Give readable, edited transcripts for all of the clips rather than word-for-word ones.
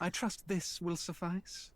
I trust this will suffice.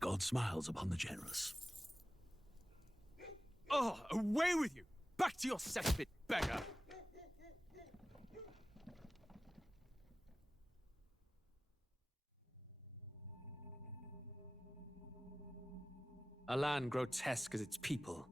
God smiles upon the generous. Oh, away with you! Back to your cesspit, beggar! A land grotesque as its people.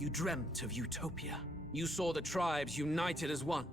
You dreamt of utopia. You saw the tribes united as one.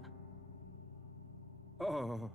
Oh.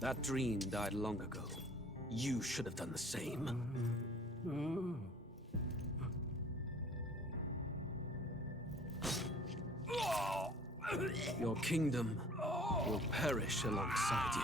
That dream died long ago. You should have done the same. Your kingdom will perish alongside you.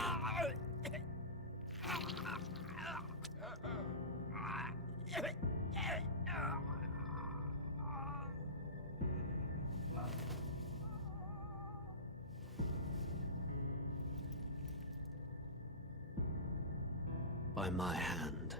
By my hand.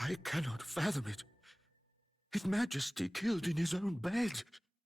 I cannot fathom it. His Majesty killed in his own bed.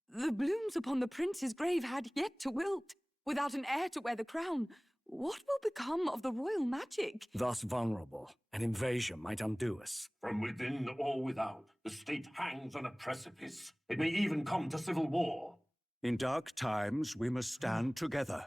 The blooms upon the prince's grave had yet to wilt. Without an heir to wear the crown, what will become of the royal magic? Thus vulnerable, an invasion might undo us. From within or without, the state hangs on a precipice. It may even come to civil war. In dark times, we must stand together.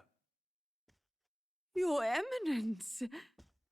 Your Eminence!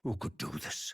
Who could do this?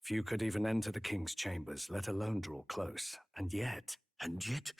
Few could even enter the king's chambers, let alone draw close. And yet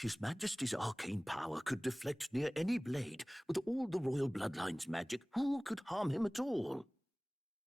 His Majesty's arcane power could deflect near any blade. With all the royal bloodline's magic, who could harm him at all?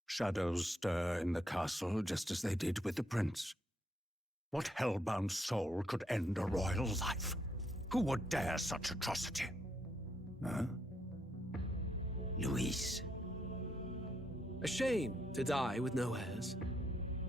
Shadows stir in the castle just as they did with the prince. What hellbound soul could end a royal life? Who would dare such atrocity? Huh? Luis. A shame to die with no heirs.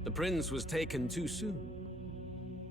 The prince was taken too soon.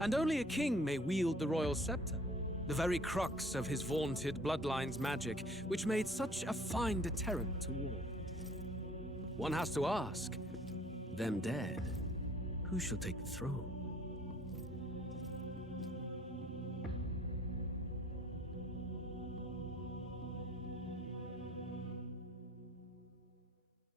And only a king may wield the royal scepter, the very crux of his vaunted bloodline's magic, which made such a fine deterrent to war. One has to ask, them dead, who shall take the throne?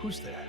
Who's there?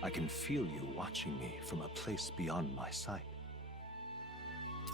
I can feel you watching me from a place beyond my sight.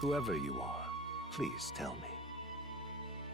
Whoever you are, please tell me.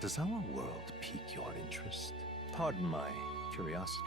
Does our world pique your interest? Pardon my curiosity,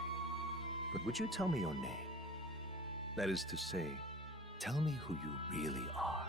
but would you tell me your name? That is to say, tell me who you really are.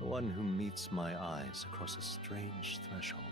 The one who meets my eyes across a strange threshold.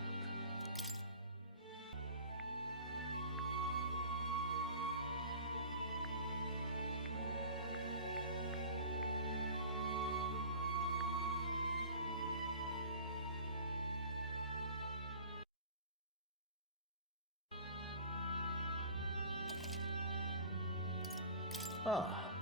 Ah,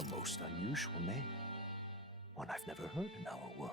a most unusual name. one I've never heard in our world.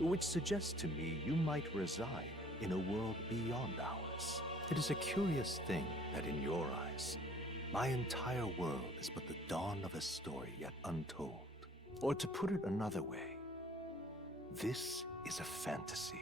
Which suggests to me you might reside in a world beyond ours. It is a curious thing that in your eyes, my entire world is but the dawn of a story yet untold. Or to put it another way, this is a fantasy.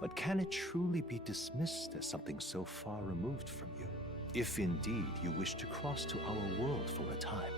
But can it truly be dismissed as something so far removed from you? If indeed you wish to cross to our world for a time,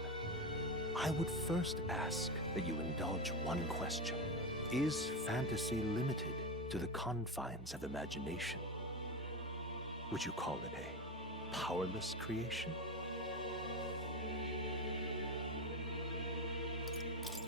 I would first ask that you indulge one question. Is fantasy limited to the confines of imagination? Would you call it a powerless creation?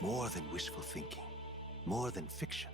More than wishful thinking, more than fiction.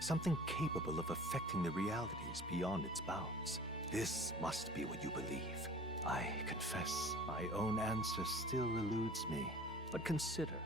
Something capable of affecting the realities beyond its bounds. This must be what you believe. I confess, my own answer still eludes me. But consider,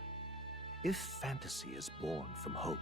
if fantasy is born from hope,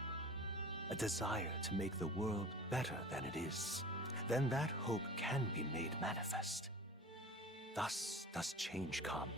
a desire to make the world better than it is, then that hope can be made manifest. Thus does change come,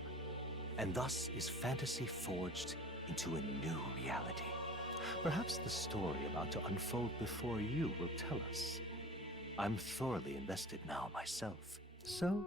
and thus is fantasy forged into a new reality. Perhaps the story about to unfold before you will tell us. I'm thoroughly invested now myself, so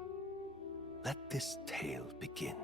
let this tale begin.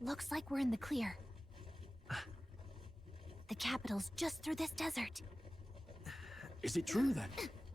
Looks like we're in the clear. The capital's just through this desert. Is it true then?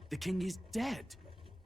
The king is dead?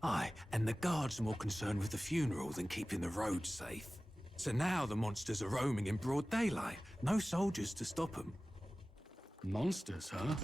Aye, and the guards are more concerned with the funeral than keeping the roads safe. So now the monsters are roaming in broad daylight. No soldiers to stop them. Monsters, huh?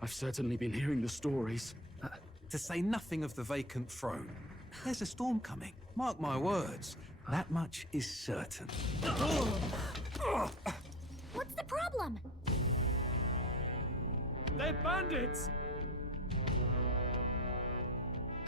I've certainly been hearing the stories. To say nothing of the vacant throne. There's a storm coming. Mark my words. That much is certain. What's the problem? They're bandits!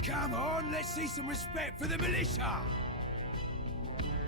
Come on, let's see some respect for the militia!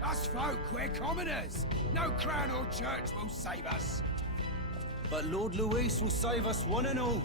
Us folk, we're commoners. No crown or church will save us. But Lord Luis will save us one and all.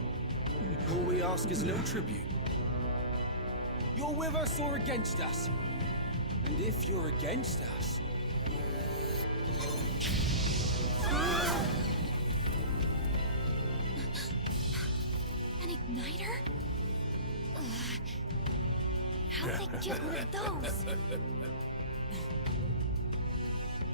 All we ask is a little tribute. You're with us or against us? And if you're against us... An igniter? How'd they get one of those?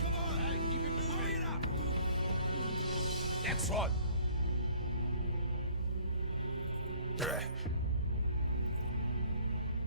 Come on, hey, keep it moving. Hurry it up! That's right.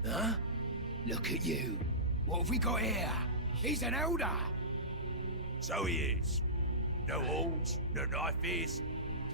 Huh? Look at you. What have we got here? He's an elder. So he is. No horns, no knife is.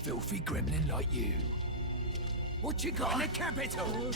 Filthy gremlin like you. What you got in the capital?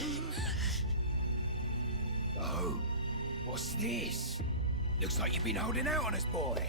Oh, what's this? Looks like you've been holding out on us, boy.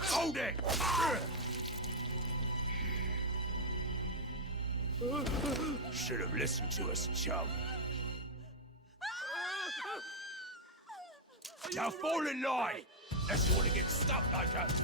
Hold it! Should have listened to us, chum. Now fall in line! Unless you want to get stuck like us.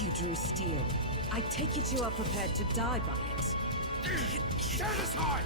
You drew steel. I take it you are prepared to die by it. Stand aside!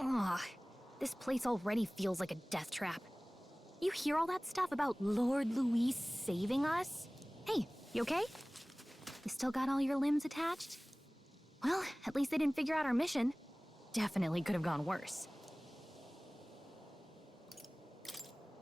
Ugh, this place already feels like a death trap. You hear all that stuff about Lord Luis saving us? Hey, you okay? You still got all your limbs attached? Well, at least they didn't figure out our mission. Definitely could have gone worse.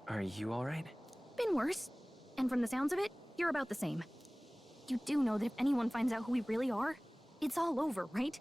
Are you alright? Been worse. And from the sounds of it, you're about the same. You do know that if anyone finds out who we really are, it's all over, right?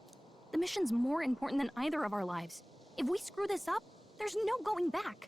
The mission's more important than either of our lives. If we screw this up, there's no going back.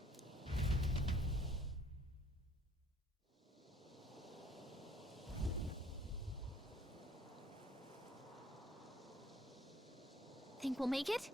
Think we'll make it?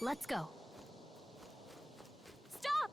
Let's go. Stop!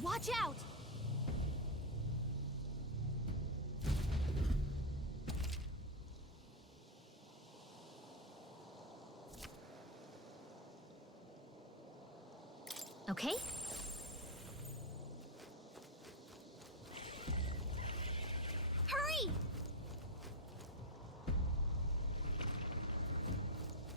Watch out! Okay. Hurry!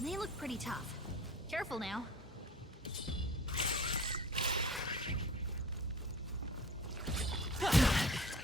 They look pretty tough. Careful now.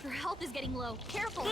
Your health is getting low. Careful!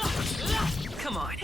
Come on!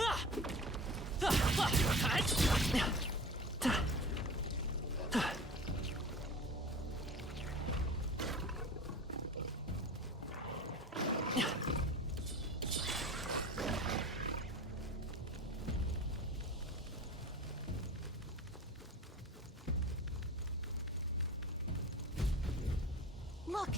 Look!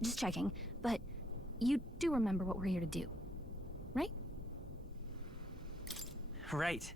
Just checking, but you do remember what we're here to do, right? Right.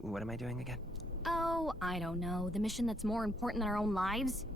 What am I doing again? Oh, I don't know. The mission that's more important than our own lives?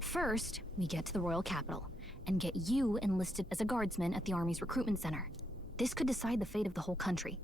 First, we get to the royal capital and get you enlisted as a guardsman at the army's recruitment center. This could decide the fate of the whole country.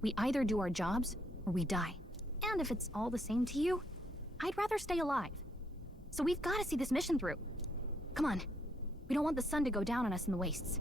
We either do our jobs or we die. And if it's all the same to you, I'd rather stay alive. So we've got to see this mission through. Come on. We don't want the sun to go down on us in the wastes.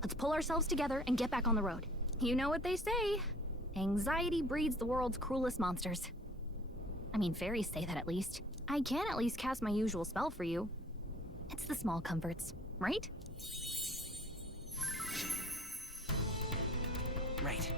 Let's pull ourselves together and get back on the road. You know what they say. Anxiety breeds the world's cruelest monsters. I mean, fairies say that at least. I can at least cast my usual spell for you. It's the small comforts, right? Right.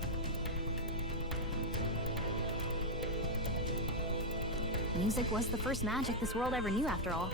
Music was the first magic this world ever knew, after all.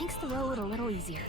Makes the road a little easier.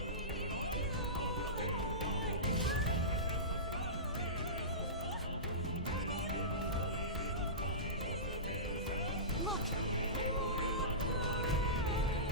Look!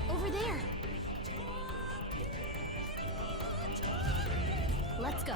Over there! Let's go.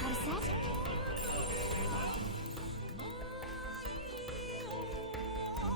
Got a set?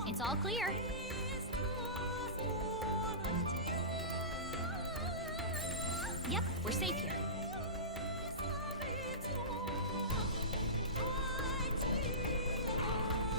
It's all clear. Yep, we're safe here.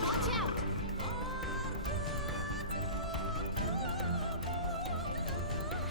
Watch out!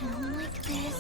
I don't like this.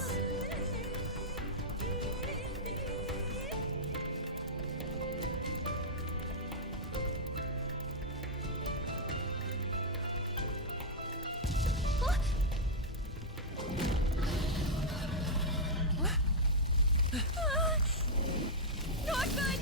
Not good!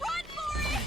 Run for it!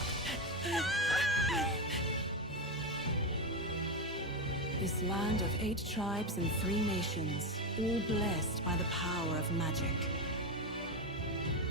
This land of 8 tribes and 3 nations, all blessed by the power of magic.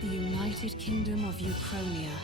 The United Kingdom of Uchronia.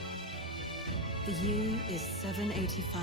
The year is 785.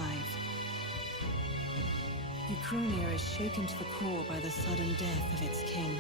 Uchronia is shaken to the core by the sudden death of its king.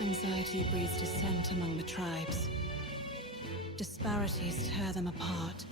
Anxiety breeds dissent among the tribes. Disparities tear them apart,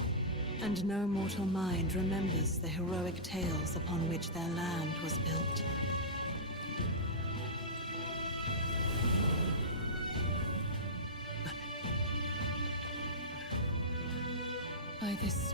and no mortal mind remembers the heroic tales upon which their land was built.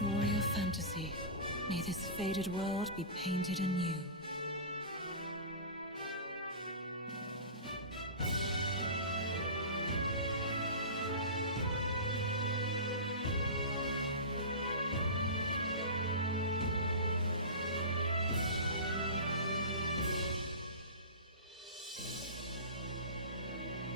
story of fantasy. May this faded world be painted anew.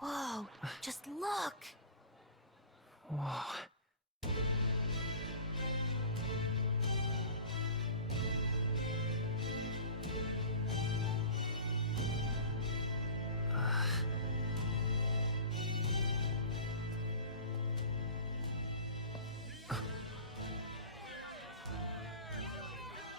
Whoa, just look! Whoa.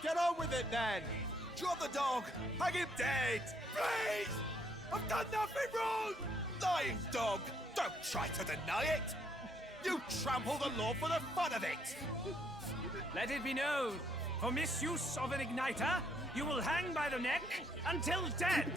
Get on with it, then! Drop the dog! Hang him dead! Please! I've done nothing wrong! Lying dog! Don't try to deny it! You trample the law for the fun of it! Let it be known, for misuse of an igniter, you will hang by the neck until dead!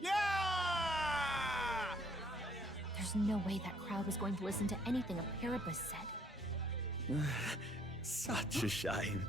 Yeah! There's no way that crowd was going to listen to anything a Paribus said. Such a shame.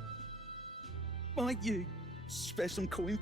Might you spare some coin?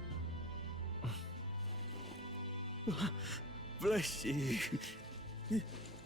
Bless you.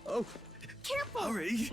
Oh, careful! Hurry!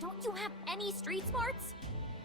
Don't you have any street smarts?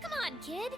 Come on, kid!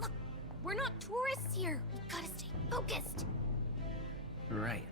Look, we're not tourists here. We've gotta stay focused. Right.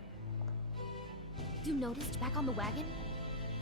You noticed back on the wagon?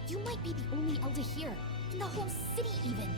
You might be the only elder here, in the whole city even.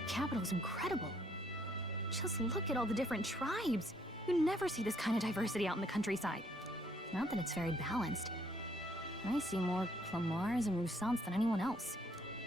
The capital's incredible. Just look at all the different tribes. You never see this kind of diversity out in the countryside. Not that it's very balanced. I see more Clamars and Roussants than anyone else.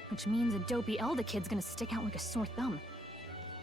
Which means a dopey Elder kid's gonna stick out like a sore thumb.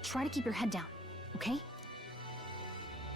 Try to keep your head down, okay?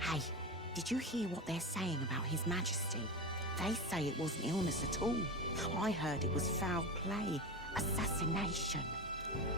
Hey, did you hear what they're saying about His Majesty? They say it wasn't illness at all. I heard it was foul play, assassination.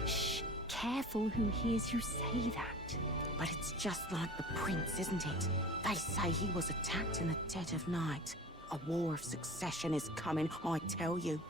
Shh, careful who hears you say that. But it's just like the prince, isn't it? They say he was attacked in the dead of night. A war of succession is coming, I tell you.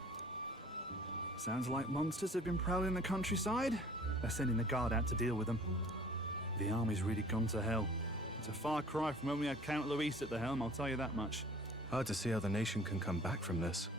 Sounds like monsters have been prowling the countryside. They're sending the guard out to deal with them. The army's really gone to hell. It's a far cry from when we had Count Luis at the helm, I'll tell you that much. Hard to see how the nation can come back from this.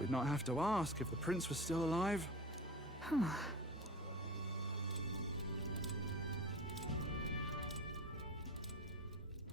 We'd not have to ask if the prince was still alive. Huh.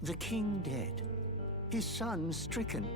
The king dead, his son stricken.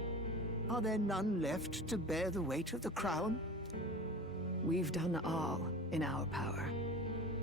Are there none left to bear the weight of the crown? We've done all in our power,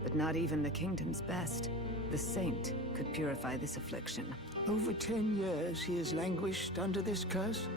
but not even the kingdom's best. The saint could purify this affliction. Over 10 years he has languished under this curse.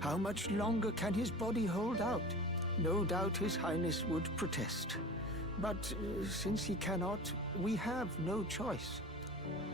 How much longer can his body hold out? No doubt his highness would protest. But since he cannot, we have no choice.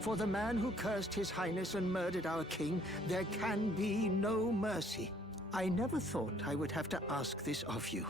For the man who cursed his highness and murdered our king, there can be no mercy. I never thought I would have to ask this of you.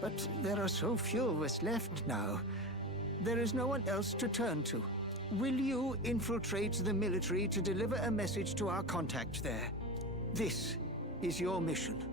But there are so few of us left now. There is no one else to turn to. Will you infiltrate the military to deliver a message to our contact there? This is your mission.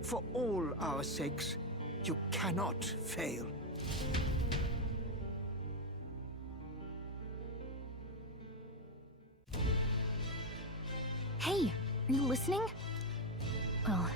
For all our sakes, you cannot fail. Hey, are you listening? Well,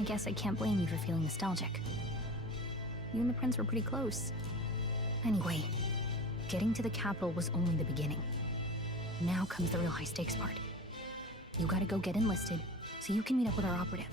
I guess I can't blame you for feeling nostalgic. You and the prince were pretty close. Anyway, getting to the capital was only the beginning. Now comes the real high-stakes part. You gotta go get enlisted, so you can meet up with our operative.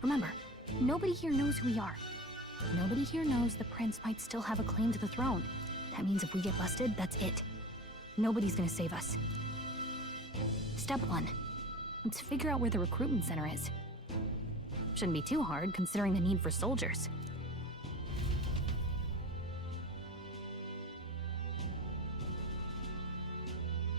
Remember, nobody here knows who we are. Nobody here knows the prince might still have a claim to the throne. That means if we get busted, that's it. Nobody's gonna save us. Step 1. Let's figure out where the recruitment center is. Shouldn't be too hard, considering the need for soldiers.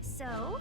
So?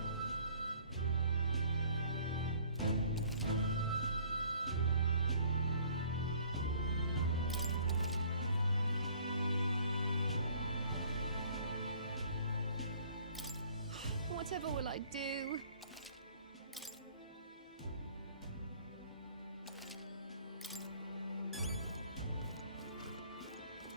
Whatever will I do?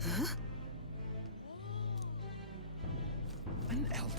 Huh? An elder?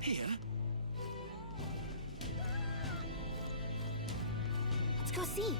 Here? Let's go see.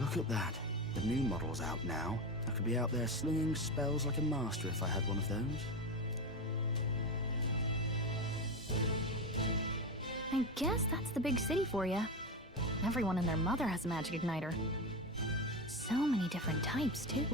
Look at that. The new model's out now. I could be out there slinging spells like a master if I had one of those. I guess that's the big city for you. Everyone and their mother has a magic igniter. So many different types, too.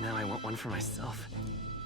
Now I want one for myself.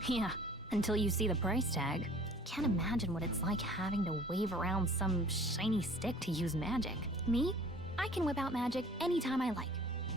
Yeah, until you see the price tag. Can't imagine what it's like having to wave around some shiny stick to use magic. Me? I can whip out magic anytime I like.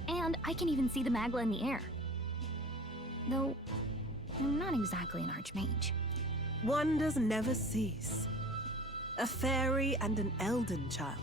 And I can even see the Magla in the air. Though, I'm not exactly an archmage. Wonders never cease. A fairy and an Elden child.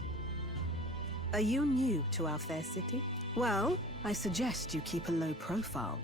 Are you new to our fair city? Well, I suggest you keep a low profile.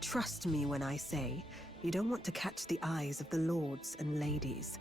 Trust me when I say you don't want to catch the eyes of the lords and ladies.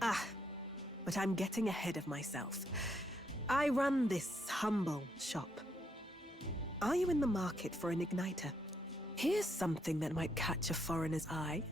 But I'm getting ahead of myself. I run this humble shop. Are you in the market for an igniter? Here's something that might catch a foreigner's eye.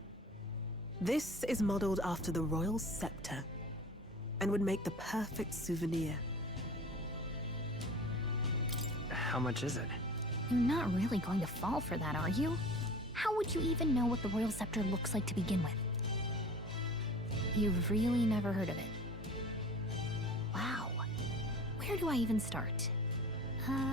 This is modeled after the royal scepter and would make the perfect souvenir. How much is it? You're not really going to fall for that, are you? How would you even know what the royal scepter looks like to begin with? You've really never heard of it. Wow. Where do I even start?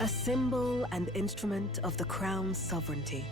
A symbol and instrument of the crown's sovereignty.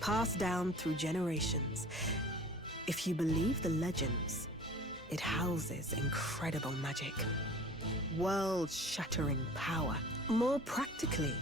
Passed down through generations. If you believe the legends, it houses incredible magic. World-shattering power. More practically,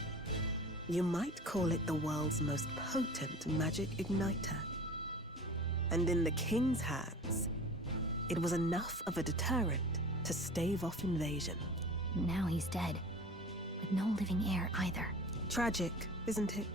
you might call it the world's most potent magic igniter. And in the king's hands, it was enough of a deterrent to stave off invasion. Now he's dead, with no living heir either. Tragic, isn't it?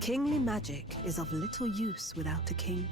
Kingly magic is of little use without a king.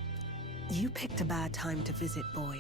You picked a bad time to visit, boy.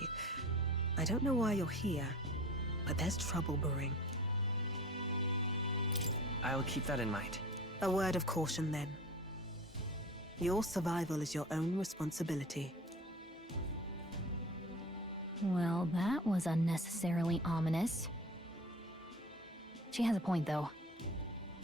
I don't know why you're here, but there's trouble brewing. I'll keep that in mind. A word of caution, then. Your survival is your own responsibility. Well, that was unnecessarily ominous. She has a point, though.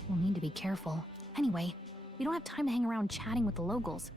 We'll need to be careful. Anyway, we don't have time to hang around chatting with the locals.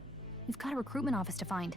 We've got a recruitment office to find.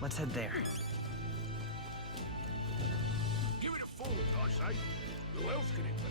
Let's head there. Give it a forward, I say. Who else can it be?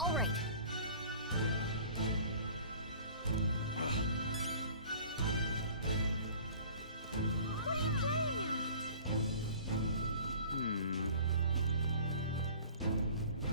All right.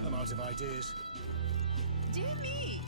I'm out of ideas. Dear me.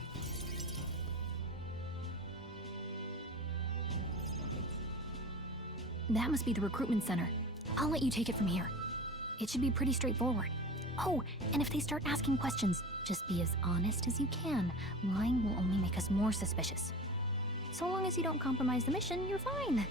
That must be the recruitment center. I'll let you take it from here. It should be pretty straightforward. Oh, and if they start asking questions, just be as honest as you can. Lying will only make us more suspicious. So long as you don't compromise the mission, you're fine.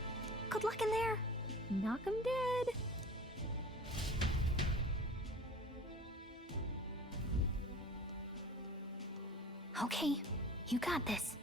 Good luck in there. Knock 'em dead. Okay, you got this.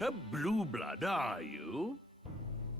A blue blood, are you?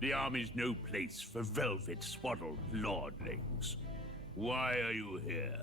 The army's no place for velvet-swaddled lordlings. Why are you here?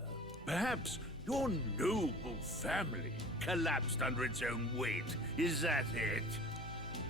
Perhaps your noble family collapsed under its own weight. Is that it?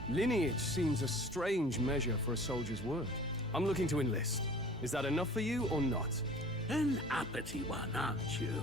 Lineage seems a strange measure for a soldier's word. I'm looking to enlist. Is that enough for you or not? An uppity one, aren't you?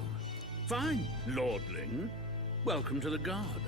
Fine, lordling. Welcome to the Guard,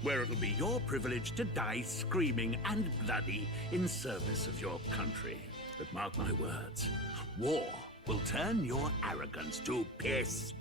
where it'll be your privilege to die screaming and bloody in service of your country. But mark my words, war will turn your arrogance to piss.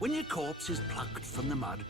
When your corpse is plucked from the mud,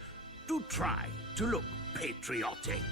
do try to look patriotic.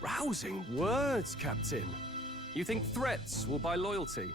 Rousing words, Captain. You think threats will buy loyalty?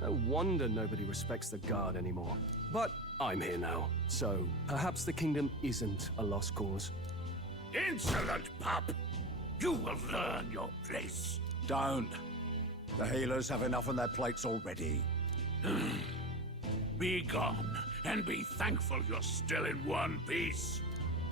No wonder nobody respects the Guard anymore. But I'm here now, so perhaps the kingdom isn't a lost cause. Insolent pup! You will learn your place. Don't. The healers have enough on their plates already. Be gone, and be thankful you're still in one piece.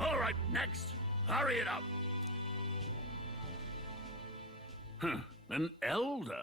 All right, next. Hurry it up. An elder?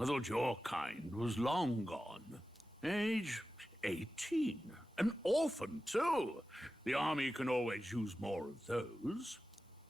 I thought your kind was long gone. Age 18. An orphan, too. The army can always use more of those.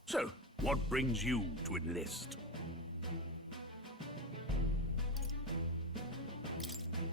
So, what brings you to enlist?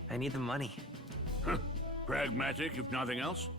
I need the money. Pragmatic, if nothing else.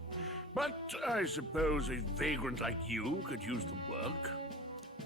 But I suppose a vagrant like you could use the work.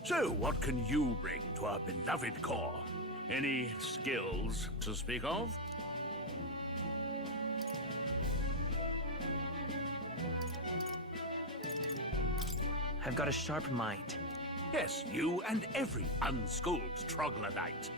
So, what can you bring to our beloved corps? Any skills to speak of? I've got a sharp mind. Yes, you and every unschooled troglodyte.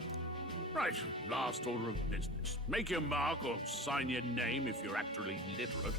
Right, last order of business. Make your mark or sign your name if you're actually literate.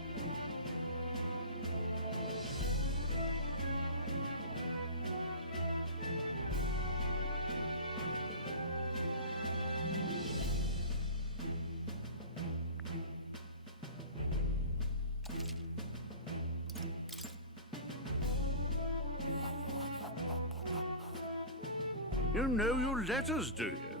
You know your letters, do you?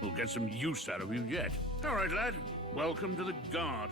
We'll get some use out of you yet. All right, lad. Welcome to the Guard.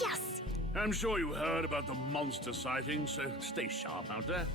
Yes! I'm sure you heard about the monster sightings, so stay sharp out there.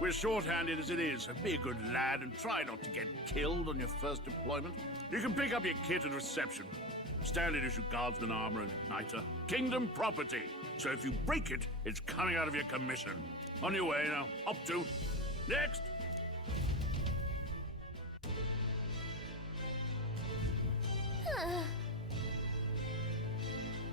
We're short-handed as it is, so be a good lad and try not to get killed on your first deployment. You can pick up your kit at reception. Standard issue guardsman armor and igniter. Kingdom property. So if you break it, it's coming out of your commission. On your way now. Up to. Next!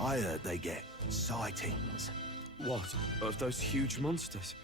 I heard they get sightings. What? Of those huge monsters?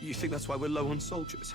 You think that's why we're low on soldiers?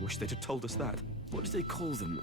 Wish they'd have told us that. What did they call them?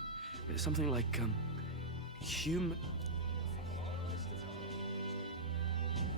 Something like, human...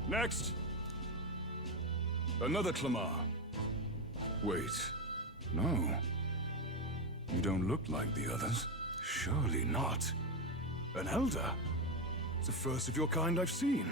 Next! Another Clamar. Wait. No. You don't look like the others. Surely not. An elder? It's the first of your kind I've seen.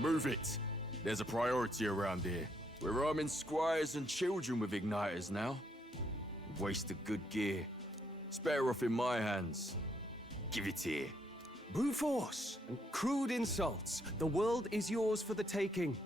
Move it. There's a priority around here. We're arming squires and children with igniters now. Waste of good gear. It's better off in my hands. Give it here. Brute force and crude insults. The world is yours for the taking.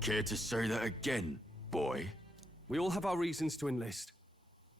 Care to say that again, boy? We all have our reasons to enlist.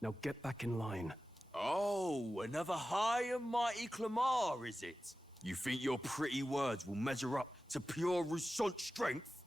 Now get back in line. Oh, another high and mighty Clamar, is it? You think your pretty words will measure up to pure Rousseau strength?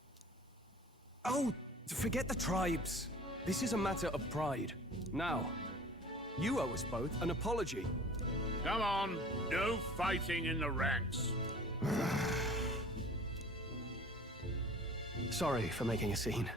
Oh, Forget the tribes. This is a matter of pride. Now, you owe us both an apology. Come on, no fighting in the ranks. Sorry for making a scene.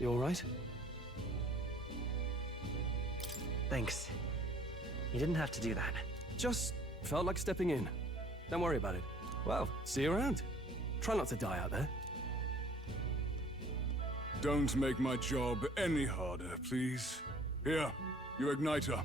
You all right? Thanks. You didn't have to do that. Just felt like stepping in. Don't worry about it. Well, see you around. Try not to die out there. Don't make my job any harder, please. Here, your igniter.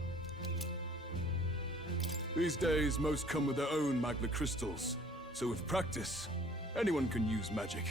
These days, most come with their own magna crystals. So with practice, anyone can use magic.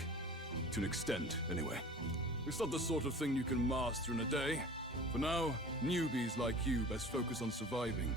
To an extent, anyway. It's not the sort of thing you can master in a day. For now, newbies like you best focus on surviving.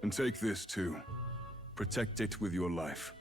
And take this too. Protect it with your life.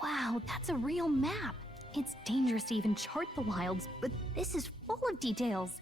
Wow, that's a real map. It's dangerous to even chart the wilds, but this is full of details.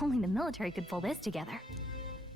Only the military could pull this together.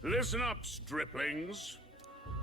Listen up, striplings.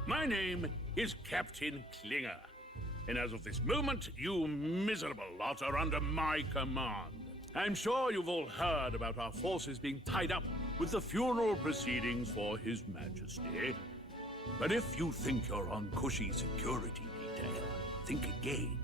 My name is Captain Klinger, and as of this moment, you miserable lot are under my command. I'm sure you've all heard about our forces being tied up with the funeral proceedings for His Majesty. But if you think you're on cushy security detail, think again.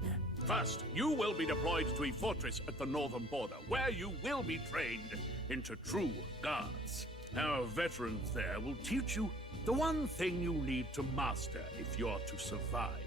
First, you will be deployed to a fortress at the northern border, where you will be trained into true guards. Our veterans there will teach you the one thing you need to master if you're to survive.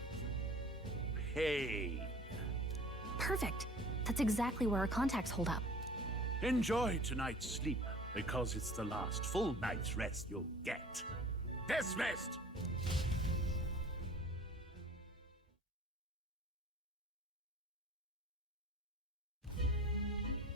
Pain. Perfect. That's exactly where our contacts hold up. Enjoy tonight's sleep, because it's the last full night's rest you'll get. Dismissed!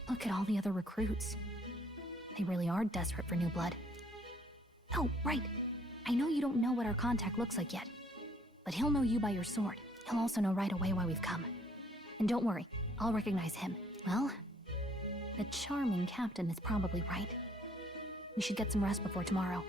Look at all the other recruits. They really are desperate for new blood. Oh, right. I know you don't know what our contact looks like yet, but he'll know you by your sword. He'll also know right away why we've come. And don't worry, I'll recognize him. Well, the charming captain is probably right. We should get some rest before tomorrow.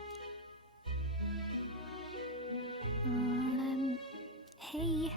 Hey.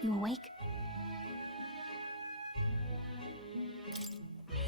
You awake?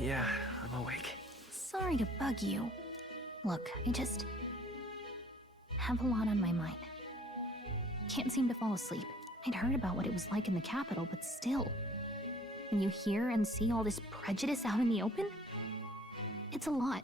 Yeah, I'm awake. Sorry to bug you. Look, I just have a lot on my mind. Can't seem to fall asleep. I'd heard about what it was like in the capital, but still. When you hear and see all this prejudice out in the open, it's a lot.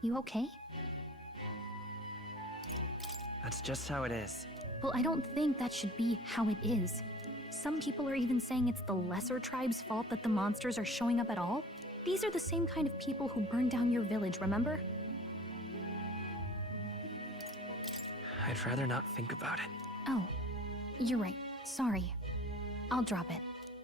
You okay? That's just how it is. Well, I don't think that should be how it is. Some people are even saying it's the lesser tribe's fault that the monsters are showing up at all. These are the same kind of people who burned down your village, remember? I'd rather not think about it. Oh, you're right. Sorry. I'll drop it.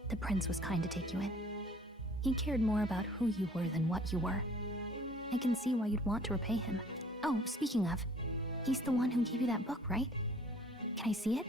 The prince was kind to take you in. He cared more about who you were than what you were. I can see why you'd want to repay him. Oh, speaking of, he's the one who gave you that book, right? Can I see it?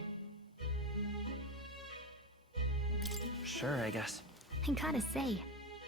Sure, I guess. I gotta say,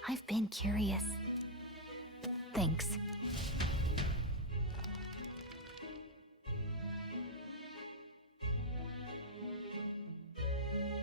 I've been curious. Thanks.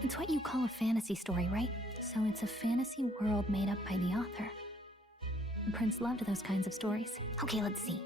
It's what you call a fantasy story, right? So it's a fantasy world made up by the author. The prince loved those kinds of stories. Okay, let's see.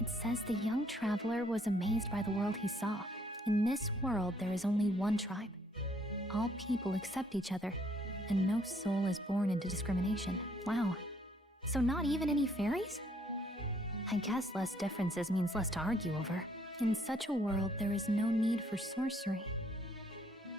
It says the young traveler was amazed by the world he saw. In this world, there is only one tribe. All people accept each other, and no soul is born into discrimination. Wow. So not even any fairies? I guess less differences means less to argue over. In such a world, there is no need for sorcery.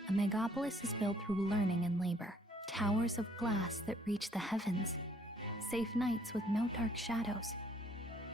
A megapolis is built through learning and labor. Towers of glass that reach the heavens. Safe nights with no dark shadows.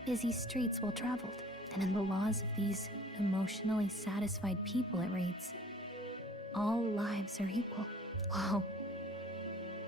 Busy streets well traveled. And in the laws of these emotionally satisfied people, it reads, all lives are equal. Whoa.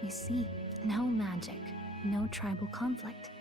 You see, no magic, no tribal conflict,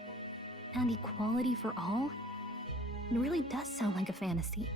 and equality for all? It really does sound like a fantasy.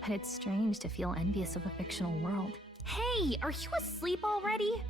But it's strange to feel envious of a fictional world. Hey, are you asleep already?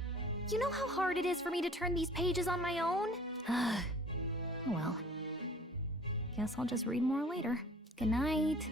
You know how hard it is for me to turn these pages on my own? Well, Guess I'll just read more later. Good night.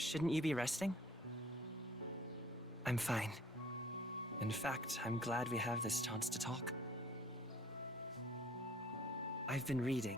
Shouldn't you be resting? I'm fine. In fact, I'm glad we have this chance to talk. I've been reading,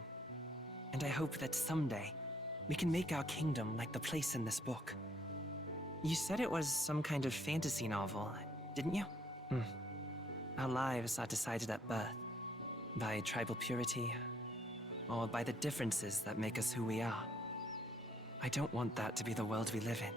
and I hope that someday we can make our kingdom like the place in this book. You said it was some kind of fantasy novel, didn't you? Our lives are decided at birth, by tribal purity, or by the differences that make us who we are. I don't want that to be the world we live in.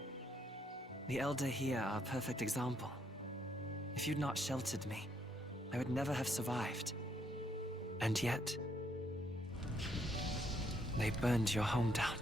The Elder here are a perfect example. If you'd not sheltered me, I would never have survived. And yet, they burned your home down.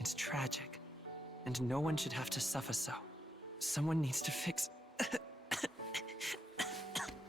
It's tragic, and no one should have to suffer so. Someone needs to fix...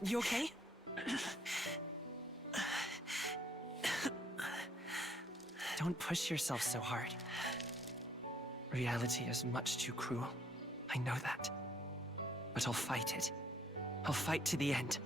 You okay? Don't push yourself so hard. Reality is much too cruel. I know that. But I'll fight it. I'll fight to the end.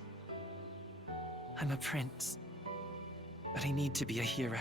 I'm a prince. But I need to be a hero.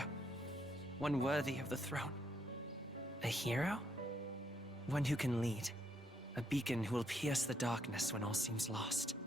One worthy of the throne. A hero? One who can lead. A beacon who will pierce the darkness when all seems lost.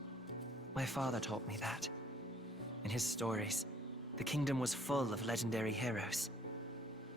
My father taught me that. In his stories, the kingdom was full of legendary heroes.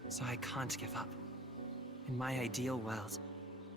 So I can't give up. In my ideal world,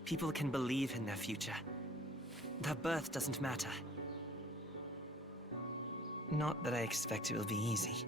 people can believe in their future. Their birth doesn't matter. Not that I expect it will be easy.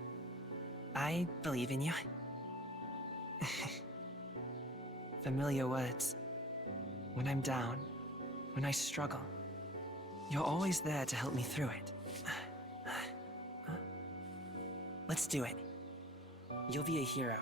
I believe in you. Familiar words. When I'm down, when I struggle, you're always there to help me through it. Let's do it. You'll be a hero.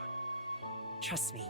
Trust me.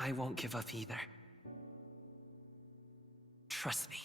I won't give up either. Trust me.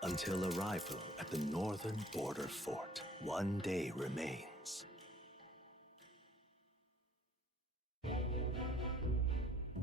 Until arrival at the northern border fort, one day remains.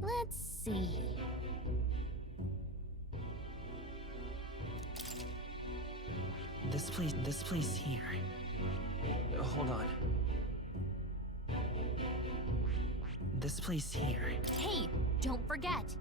Let's see. This place here. Hold on. This place here. Hey, don't forget.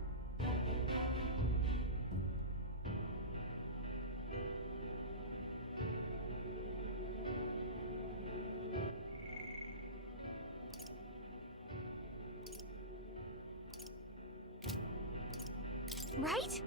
Right?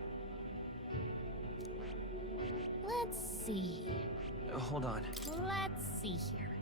Let's see. Hold on. Let's see here.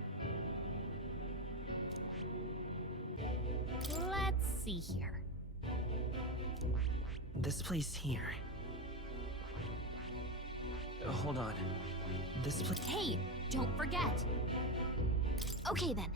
Let's see here. This place here. Hold on. This place... Hey, don't forget. Okay then.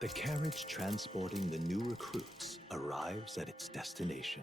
The carriage transporting the new recruits arrives at its destination.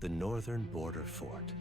The northern border fort.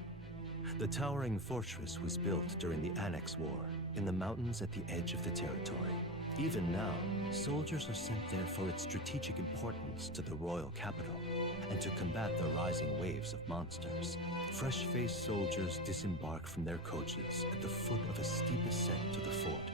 The towering fortress was built during the Annex War in the mountains at the edge of the territory. Even now, soldiers are sent there for its strategic importance to the royal capital and to combat the rising waves of monsters. Fresh-faced soldiers disembark from their coaches at the foot of a steep ascent to the fort,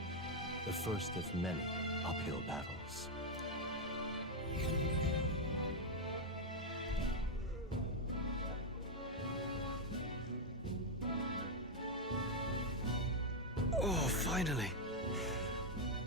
the first of many uphill battles. Oh, finally.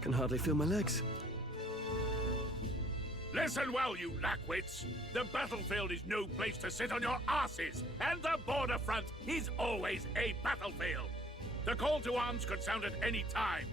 Can hardly feel my legs. Listen well, you lackwits. The battlefield is no place to sit on your asses, and the border front is always a battlefield. The call to arms could sound at any time.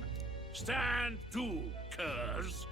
Stand to, curs.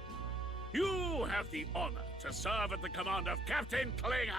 You have the honor to serve at the command of Captain Klinger,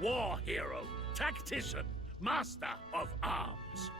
war hero, tactician, master of arms.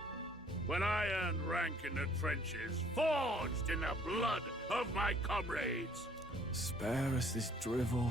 When I earned rank in the trenches, forged in the blood of my comrades. Spare us this drivel.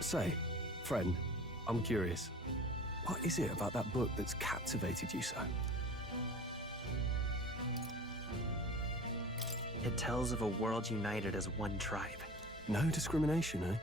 Say, friend, I'm curious. What is it about that book that's captivated you so? It tells of a world united as one tribe. No discrimination, eh?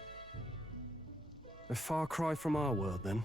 A far cry from our world, then.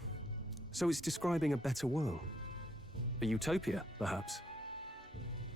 So it's describing a better world. A utopia, perhaps.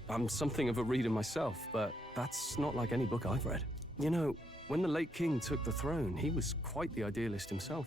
I'm something of a reader myself, but that's not like any book I've read. You know, when the late king took the throne, he was quite the idealist himself.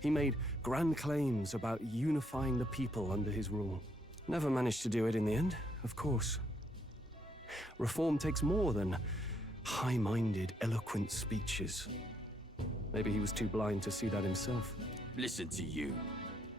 He made grand claims about unifying the people under his rule. Never managed to do it in the end, of course. Reform takes more than high-minded, eloquent speeches. Maybe he was too blind to see that himself. Listen to you.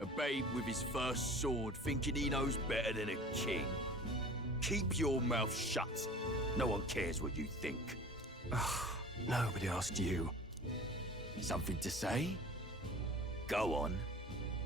A babe with his first sword thinking he knows better than a king. Keep your mouth shut. No one cares what you think. Nobody asked you. Something to say? Go on.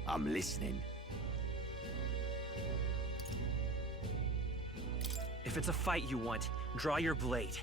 I'm listening. If it's a fight you want, draw your blade.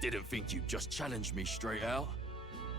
Didn't think you'd just challenge me straight out.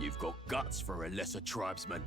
You've got guts for a lesser tribesman.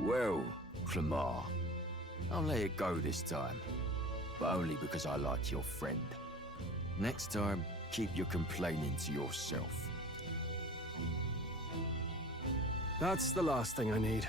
Well, Clemar, I'll let it go this time. But only because I like your friend. Next time, keep your complaining to yourself. That's the last thing I need.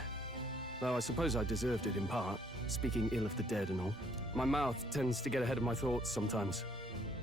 Though I suppose I deserved it in part, speaking ill of the dead and all. My mouth tends to get ahead of my thoughts sometimes.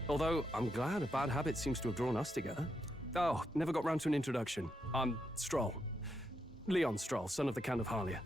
Although, I'm glad a bad habit seems to have drawn us together. Oh, never got round to an introduction. I'm Stroll. Leon Stroll, son of the Count of Harlia.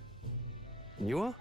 And you are?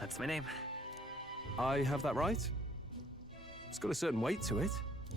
That's my name. I have that right? It's got a certain weight to it.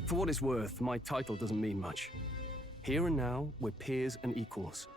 For what it's worth, my title doesn't mean much. Here and now, we're peers and equals.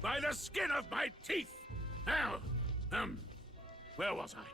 By the skin of my teeth! Now, where was I?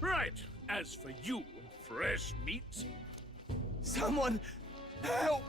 Right, as for you, fresh meat... Someone, help!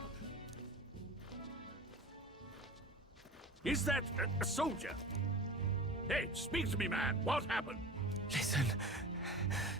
Is that a soldier? Hey, speak to me, man. What happened? Listen.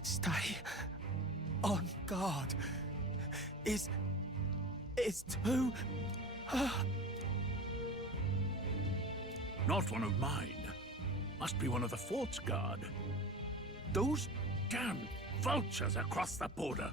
Stay on guard. It's too... Not one of mine. Must be one of the fort's guard. Those damn vultures across the border.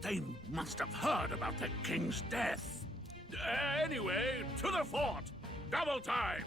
They must have heard about the king's death. Anyway, to the fort. Double time.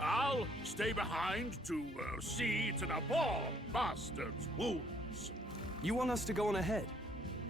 I'll stay behind to see to the poor bastard's wounds. You want us to go on ahead?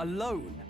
Alone?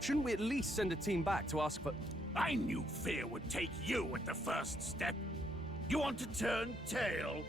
Shouldn't we at least send a team back to ask for... I knew fear would take you at the first step. You want to turn tail?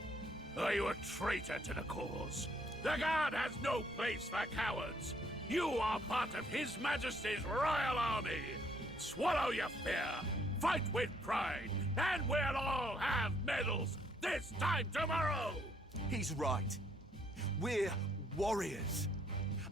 Are you a traitor to the cause? The Guard has no place for cowards. You are part of His Majesty's Royal Army. Swallow your fear, fight with pride, and we'll all have medals this time tomorrow! He's right. We're warriors.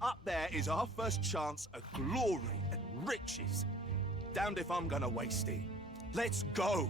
Up there is our first chance at glory and riches. Damned if I'm gonna waste it. Let's go!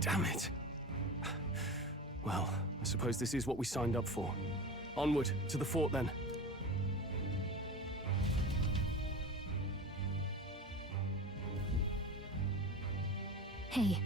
Damn it. Well, I suppose this is what we signed up for. Onward, to the fort then. Hey,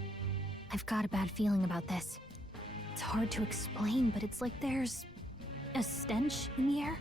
I've got a bad feeling about this. It's hard to explain, but it's like there's a stench in the air,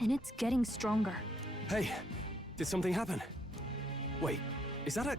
and it's getting stronger. Hey, did something happen? Wait, is that a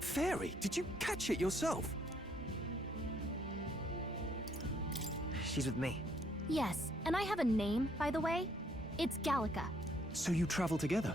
fairy? Did you catch it yourself? She's with me. Yes, and I have a name, by the way. It's Gallica. So you travel together?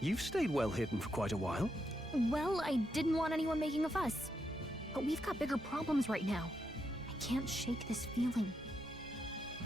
You've stayed well hidden for quite a while. Well, I didn't want anyone making a fuss. But we've got bigger problems right now. I can't shake this feeling.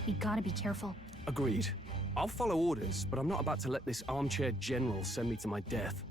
We gotta be careful. Agreed. I'll follow orders, but I'm not about to let this armchair general send me to my death.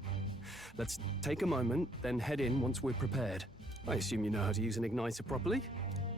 Let's take a moment, then head in once we're prepared. I assume you know how to use an igniter properly?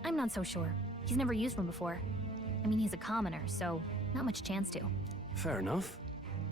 I'm not so sure. He's never used one before. I mean, he's a commoner, so not much chance to. Fair enough.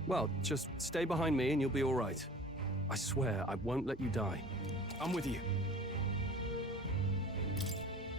Well, just stay behind me and you'll be all right. I swear I won't let you die. I'm with you.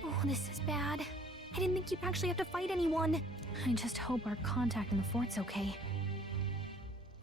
Oh, this is bad. I didn't think you'd actually have to fight anyone. I just hope our contact in the fort's okay.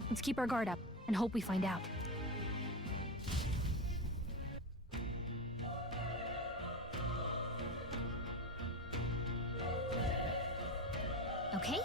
Let's keep our guard up and hope we find out. Okay?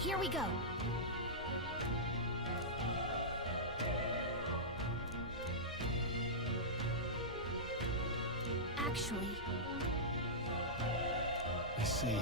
Here we go. Actually... I see.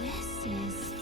This is...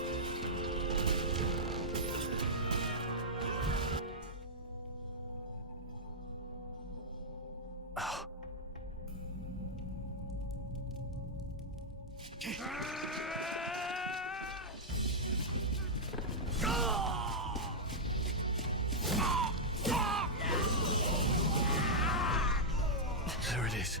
There it is.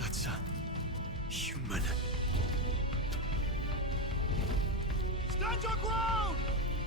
That's a human. Stand your ground!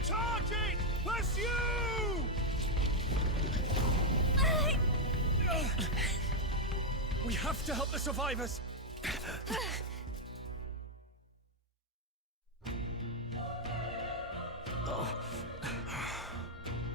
Charge it! Pursue! We have to help the survivors!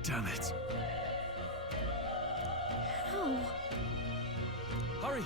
Damn it. How? Hurry!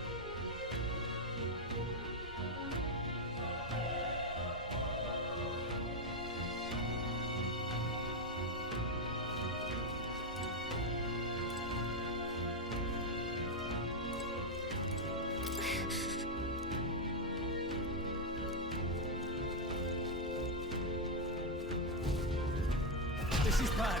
This is bad.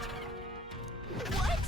What?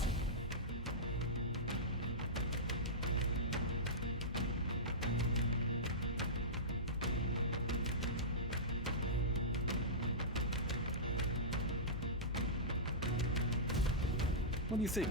What do you think?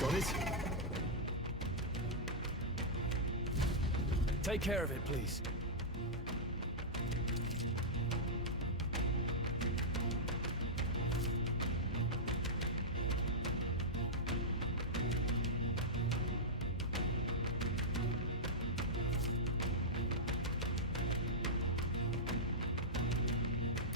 Got it? Take care of it, please.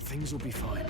Things will be fine.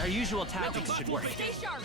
Our usual tactics should work. Stay sharp!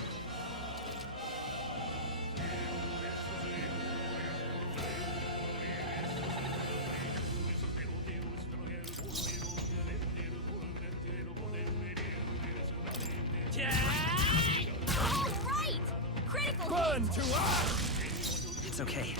All right! Critical Burn hit! to ash! It's okay.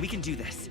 We can do this.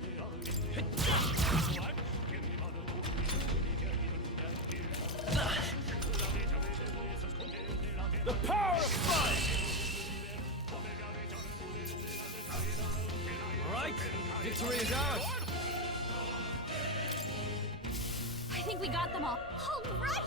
think we got them all. All right!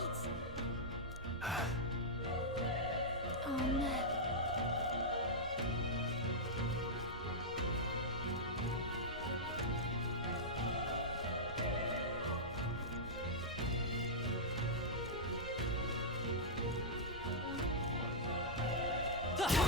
Come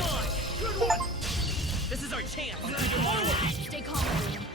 on! Good one! This is our chance! Forward! Stay calm, everyone.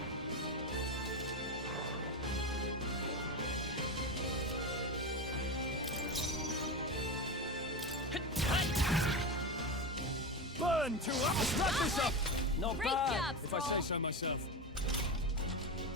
Burn to up! Let's wrap this up! Not Great bad, job, if I Skull. say so myself.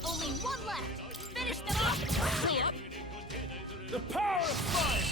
Only one left. Finish them off. Clear. The power of fire!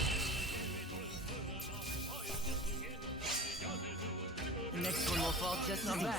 The next one will fall just not bad.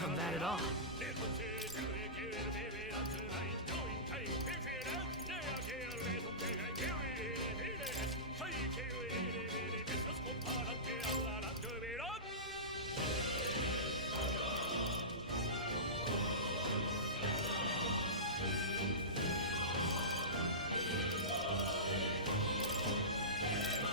Not bad at all.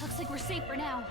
Looks like we're safe for now.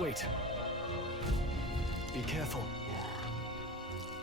Wait. Be careful.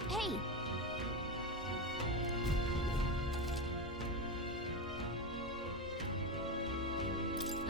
Hey!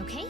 Okay?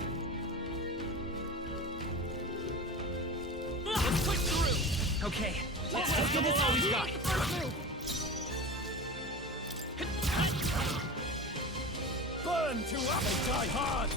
Let's push through! Okay, let's give this all we've got. Burn to up and die hard!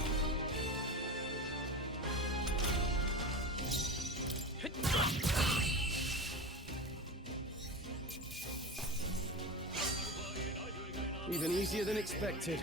Even easier than expected.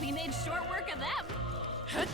We made short work of them.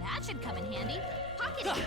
That should come in handy. Pocket it.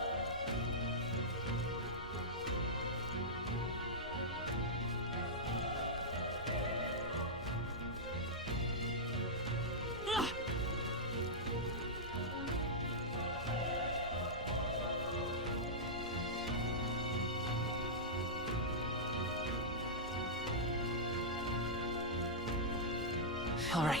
All right.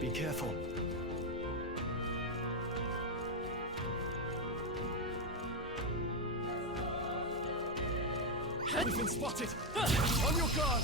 Be careful. We've been spotted! On your guard!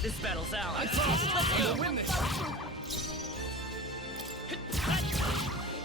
This battle's ours. Let's go. go! Win this!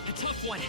A tough one.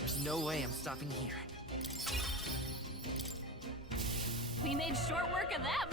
There's no way I'm stopping here. We made short work of them.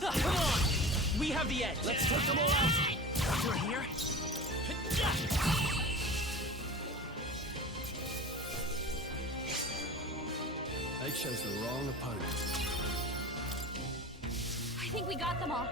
Come on! We have the edge. Let's take them all out. You're here? They chose the wrong opponent. I think we got them all.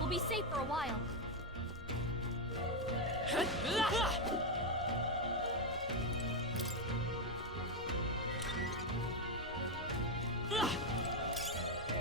We'll be safe for a while.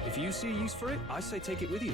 If you see a use for it, I say take it with you.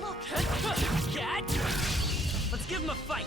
Look! Cat! Let's give him a fight!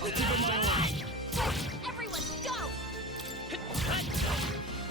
Everyone, go!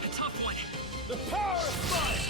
A tough one! The power of fire!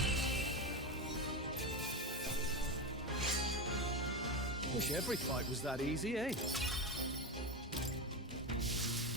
Wish every fight was that easy, eh?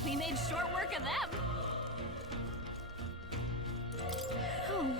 We made short work of them. Oh.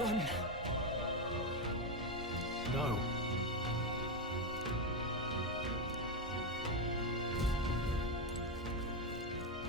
Run! No.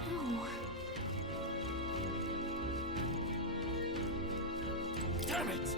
No. Damn it!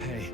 Hey.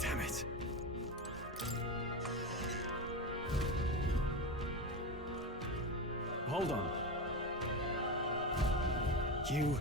Damn it. Hold on. You...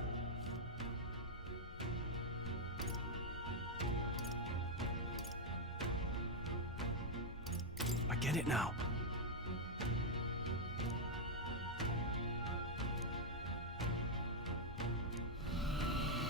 I get it now.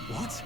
What?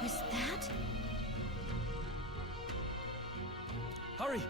Was that? Hurry!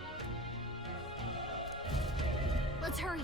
Let's hurry.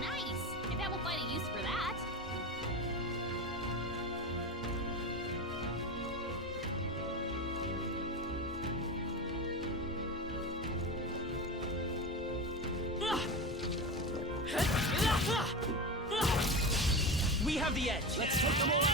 Nice! I bet we'll find a use for that. We have the edge. Let's take them all out.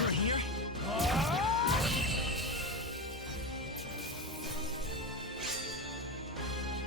Over here.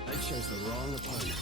I chose the wrong opponent.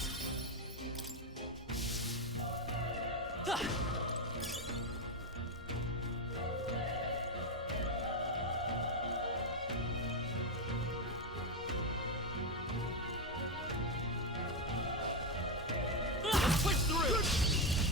Let's push through.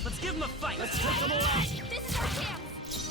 Let's give them a fight. Let's take them all out. This is our chance.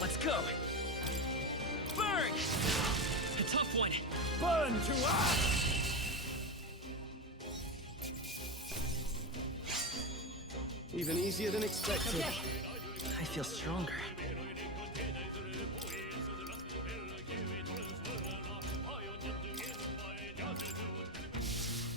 Let's go. Burn. A tough one. Burn to us! Even easier than expected. Okay. I feel stronger.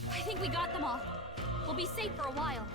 I think we got them all. We'll be safe for a while.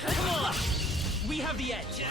Come on! We have the edge.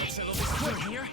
Let's settle this quick here.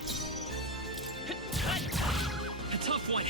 A tough one.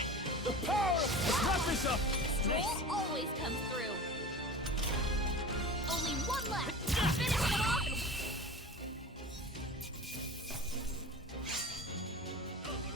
The power! Let's wrap this up! Stroll always comes through. Only one left. Finish them off.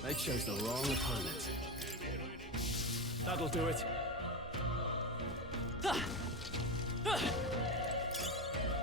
They chose the wrong opponent. That'll do it.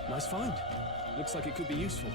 Nice find. Looks like it could be useful.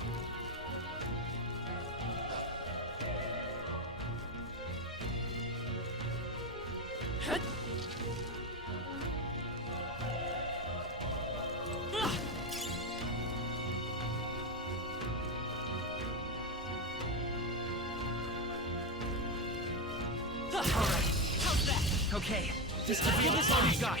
How's that? Okay. Just give this all you got.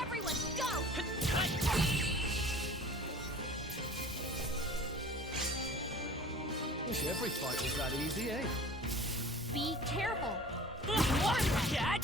Everyone, go! Wish every fight was that easy, eh? Be careful. What, cat?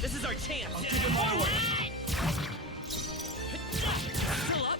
This is our chance. I'll give it forward. Still up?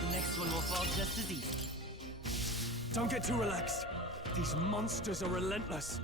The next one will fall just as easy. Don't get too relaxed. These monsters are relentless.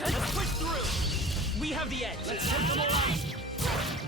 Let's push through. We have the edge. Let's take them all out.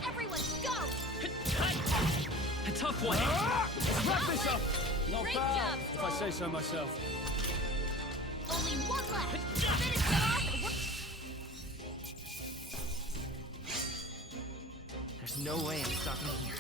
Everyone, go! A tough one. Let's wrap this up. Not Great bad, job, if I say so myself. Only one left. Finish them off. There's no way I'm stopping here.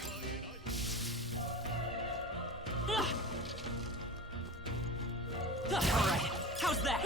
that?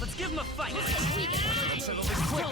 Let's give him a fight. Let's settle this quick.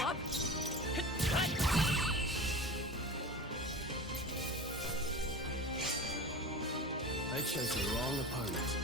I chose the wrong opponent.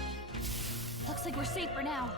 Looks like we're safe for now.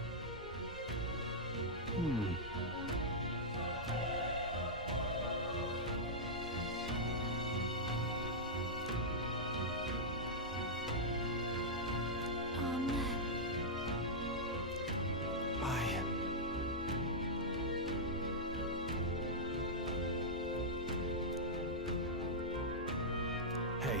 Hey.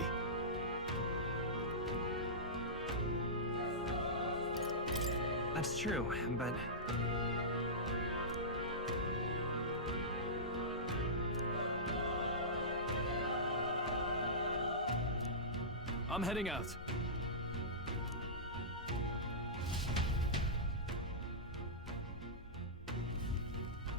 That's true, but... I'm heading out.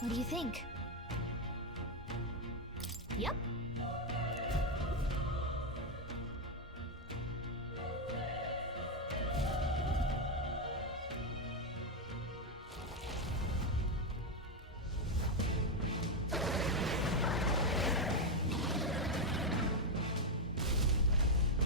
What do you think? Yep.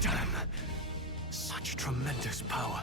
Damn. Such tremendous power.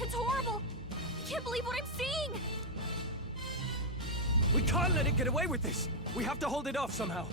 It's horrible! I can't believe what I'm seeing! We can't let it get away with this! We have to hold it off somehow.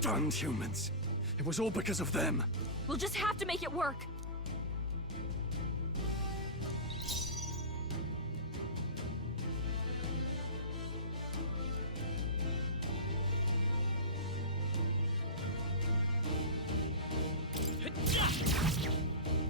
Darned humans. It was all because of them. We'll just have to make it work.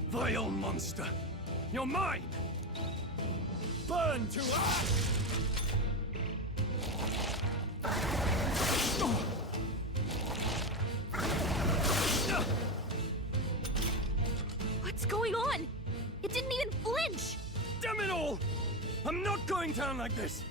Vile monster! You're mine! Burn to ash! What's going on? It didn't even flinch! Damn it all! I'm not going down like this!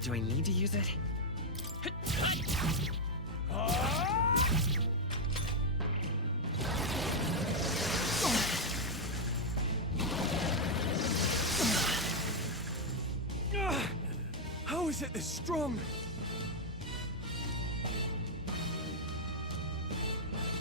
Do I need to use it? How is it this strong?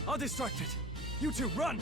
I'll distract it. You two, run!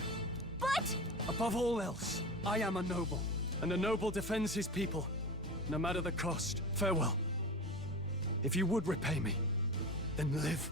But... Above all else, I am a noble, and a noble defends his people, no matter the cost. Farewell. If you would repay me, then live.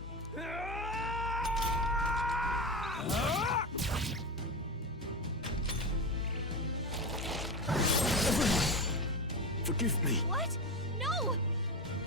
Forgive me. What? No!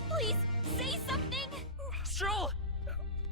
Please, say something! Stroll!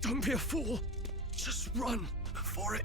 Don't be a fool. Just run before it...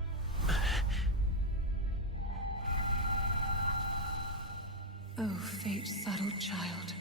Oh, fate-saddled child.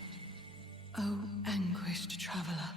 Oh, anguished traveler.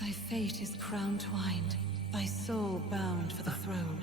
Thy fate is crown-twined, thy soul bound for the throne.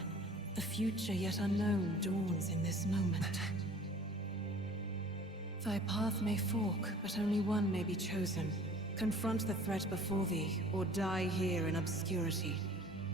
The future yet unknown dawns in this moment. Thy path may fork, but only one may be chosen. Confront the threat before thee, or die here in obscurity.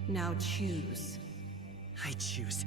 Now choose. I choose.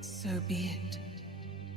So be it.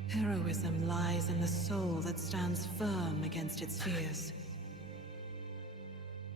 Heroism lies in the soul that stands firm against its fears.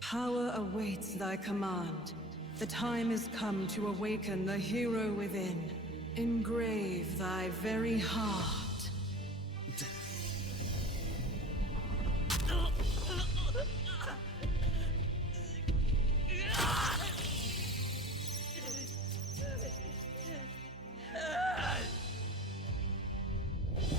Power awaits thy command. The time is come to awaken the hero within. Engrave thy very heart.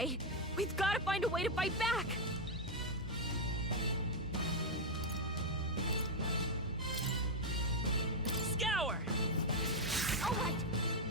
way! We've got to find a way to fight back! Scour! All right,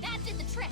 that did the trick.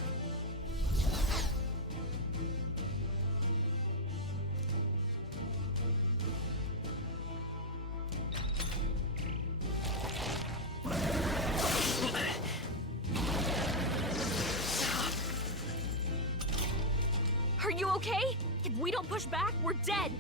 Are you okay? If we don't push back, we're dead.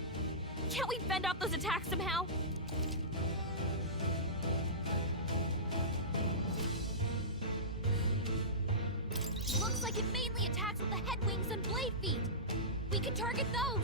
Can't we fend off those attacks somehow? Looks like it mainly attacks with the head wings and blade feet. We can target those.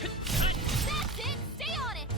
That's it! Stay on it!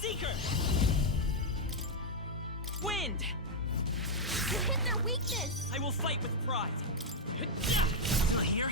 Seeker! Wind! You hit their weakness! I will fight with pride. It's not here.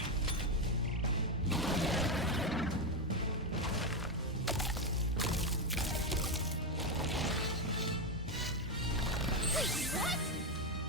Wait, what?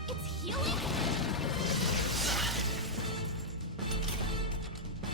It's healing?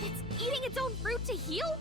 It's eating its own fruit to heal?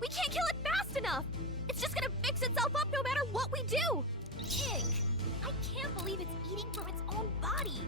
We can't kill it fast enough! It's just gonna fix itself up no matter what we do! Ick! I can't believe it's eating from its own body!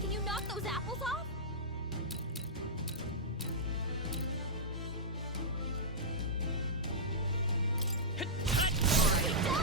Can you knock those apples off?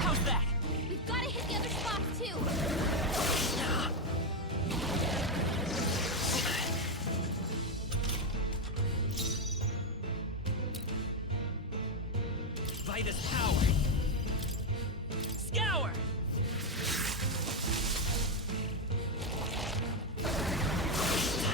How's that? We've gotta hit the other spots too! Vitus power. Scour!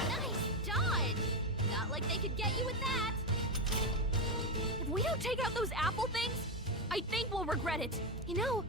Nice dodge! Not like they could get you with that! If we don't take out those apple things, I think we'll regret it. You know,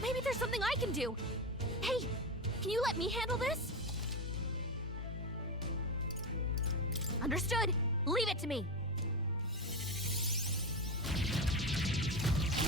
maybe there's something I can do. Hey, can you let me handle this? Understood. Leave it to me.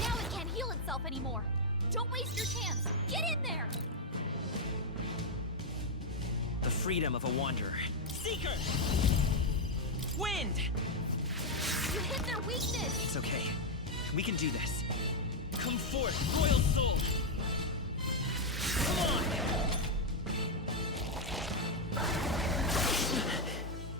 Now it can't heal itself anymore. Don't waste your chance. Get in there! The freedom of a wanderer. Seeker! Wind! You hit their weakness! It's okay. We can do this. Come forth, royal soul! Come on!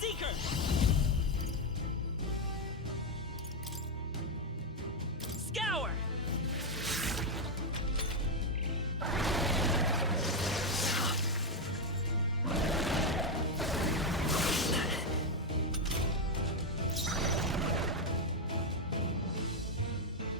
Seeker! Scour!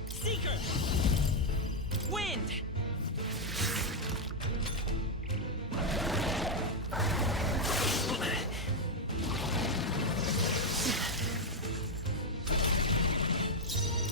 Seeker! Wind!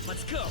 Let's go!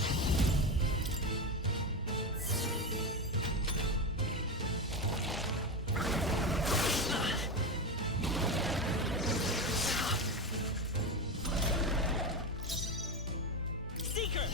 Seeker!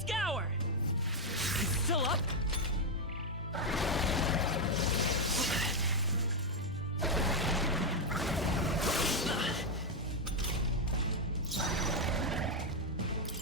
Scour! He's still up?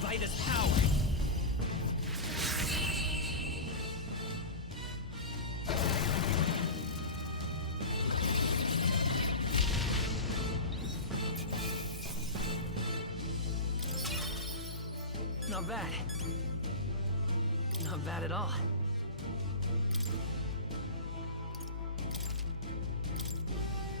Vitus power! Not bad. Not bad at all.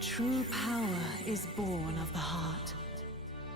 True power is born of the heart,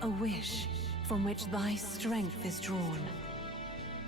a wish from which thy strength is drawn.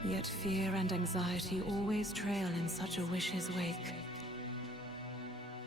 Yet fear and anxiety always trail in such a wish's wake.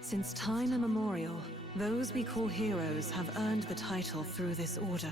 Since time immemorial, Those we call heroes have earned the title through this order.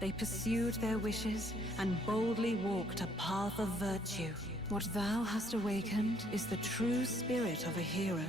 They pursued their wishes and boldly walked a path of virtue. What thou hast awakened is the true spirit of a hero.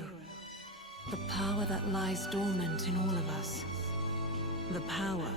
The power that lies dormant in all of us. The power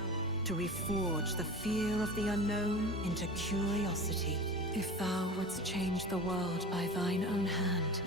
to reforge the fear of the unknown into curiosity. If thou wouldst change the world by thine own hand,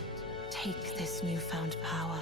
take this newfound power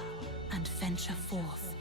and venture forth.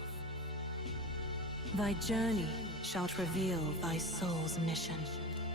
Thy journey shalt reveal thy soul's mission.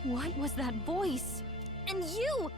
What was that voice? And you!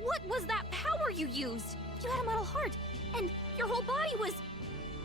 What was that power you used? You had a metal heart, and your whole body was...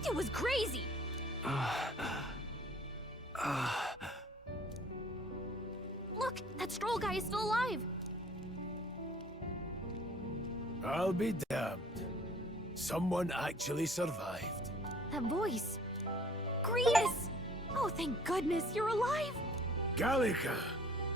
It was crazy! Look, that Stroll guy is still alive! I'll be damned. Someone actually survived. That voice... Grius! Oh, thank goodness, you're alive! Gallica,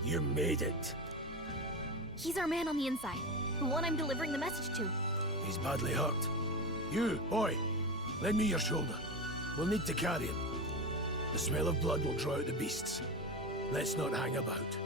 you made it. He's our man on the inside, the one I'm delivering the message to. He's badly hurt. You, boy, lend me your shoulder. We'll need to carry him. The smell of blood will draw out the beasts. Let's not hang about.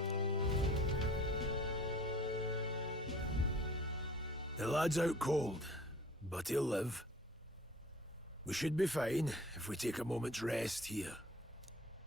The lad's out cold, but he'll live. We should be fine if we take a moment's rest here.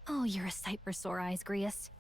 Oh, you're a sight for sore eyes, Grius.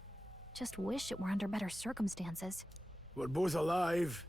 Just wish it were under better circumstances. We're both alive,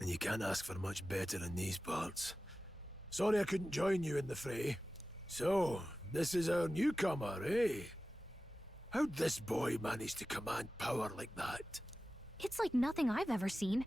and you can't ask for much better in these parts. Sorry I couldn't join you in the fray. So, this is our newcomer, eh? How'd this boy manage to command power like that? It's like nothing I've ever seen.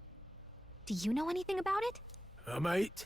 Do you know anything about it? I might.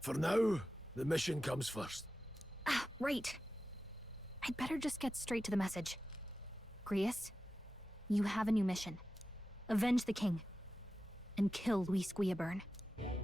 For now, the mission comes first. Ah, right. I'd better just get straight to the message. Grius, you have a new mission. Avenge the king. And kill Luis Guillaburn.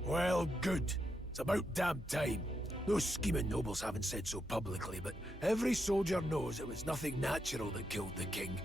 Well, good. It's about damn time. Those scheming nobles haven't said so publicly, but every soldier knows it was nothing natural that killed the king.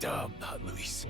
Damn that Luis.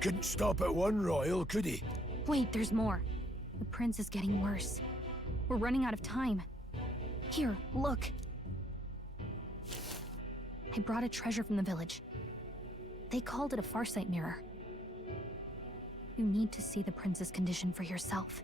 Couldn't stop at one royal, could he? Wait, there's more. The prince is getting worse. We're running out of time. Here, look. I brought a treasure from the village. They called it a farsight mirror. You need to see the prince's condition for yourself.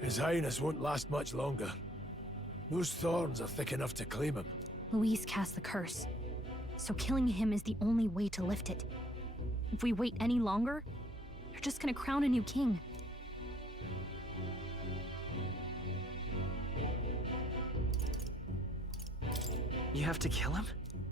His Highness won't last much longer. Those thorns are thick enough to claim him. Luis cast the curse, so killing him is the only way to lift it. If we wait any longer, you're just gonna crown a new king. You have to kill him?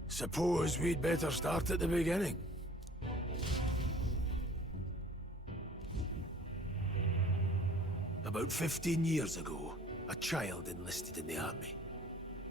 Suppose we'd better start at the beginning. About 15 years ago, a child enlisted in the army.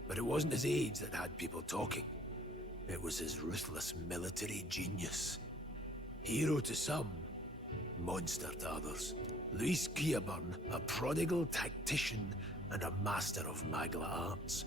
But it wasn't his age that had people talking. It was his ruthless military genius. Hero to some, monster to others. Luis Guillaburn, a prodigal tactician and a master of Magla arts.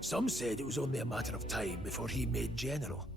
Some said it was only a matter of time before he made general.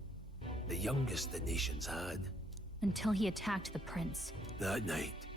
The youngest the nation's had. Until he attacked the prince. That night,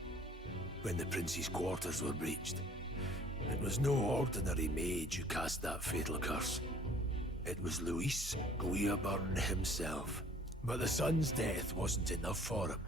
when the prince's quarters were breached, it was no ordinary mage who cast that fatal curse. It was Luis Guillaburn himself. But the son's death wasn't enough for him.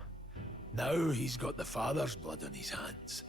Now he's got the father's blood on his hands.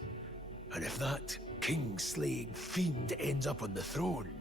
And if that king-slaying fiend ends up on the throne,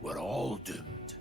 we're all doomed.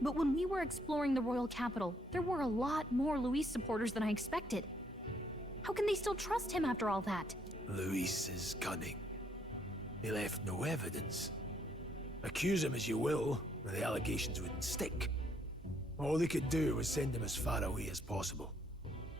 But when we were exploring the royal capital, there were a lot more Luis supporters than I expected. How can they still trust him after all that? Luis is cunning. He left no evidence. Accuse him as you will, and the allegations wouldn't stick. All they could do was send him as far away as possible.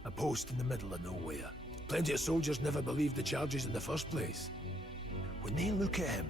A post in the middle of nowhere. Plenty of soldiers never believed the charges in the first place. When they look at him,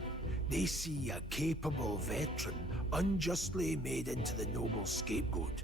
they see a capable veteran unjustly made into the noble scapegoat.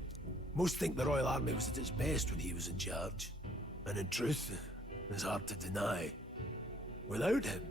Most think the Royal Army was at its best when he was in charge. And in truth, it's hard to deny. Without him,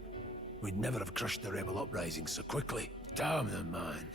we'd never have crushed the rebel uprising so quickly. Damn the man.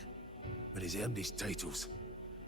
But he's earned his titles.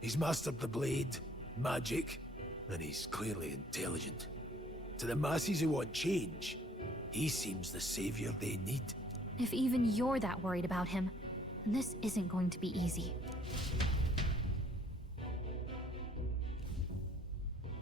He's mastered the blade, magic, and he's clearly intelligent. To the masses who want change, he seems the savior they need. If even you're that worried about him, then this isn't going to be easy.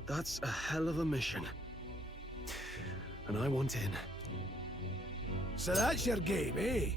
That's a hell of a mission. And I want in. So that's your game, eh?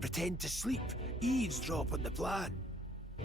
Pretend to sleep, eavesdrop on the plan.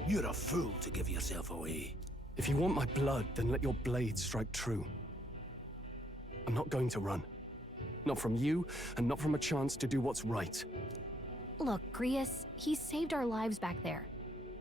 You're a fool to give yourself away. If you want my blood, then let your blade strike true. I'm not going to run. Not from you, and not from a chance to do what's right. Look, Grius, he saved our lives back there,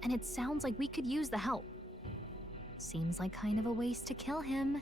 and it sounds like we could use the help. Seems like kind of a waste to kill him,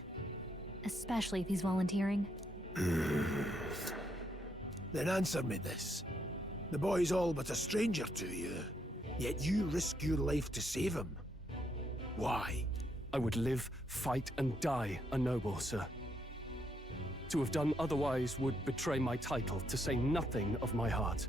especially if he's volunteering. Then answer me this. The boy's all but a stranger to you, yet you risk your life to save him. Why? I would live, fight, and die a noble, sir. To have done otherwise would betray my title, to say nothing of my heart.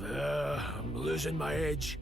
I'm losing my edge.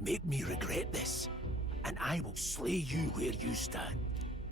Make me regret this, and I will slay you where you stand.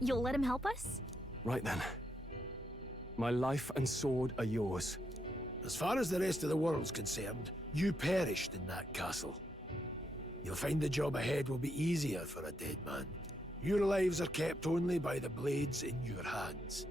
You'll let him help us? Right then. My life and sword are yours. As far as the rest of the world's concerned, you perished in that castle. You'll find the job ahead will be easier for a dead man. Your lives are kept only by the blades in your hands,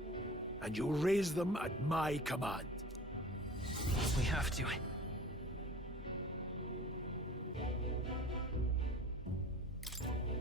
and you'll raise them at my command. We have to.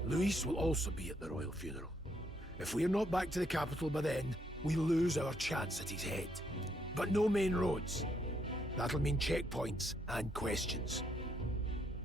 Luis will also be at the royal funeral. If we're not back to the capital by then, we lose our chance at his head. But no main roads. That'll mean checkpoints and questions.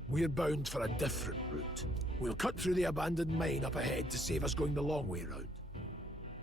We're bound for a different route. We'll cut through the abandoned mine up ahead to save us going the long way round.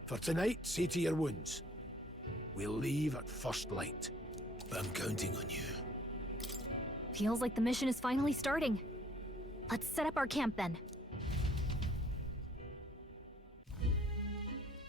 For tonight, see to your wounds. We'll leave at first light. I'm counting on you. Feels like the mission is finally starting. Let's set up our camp then.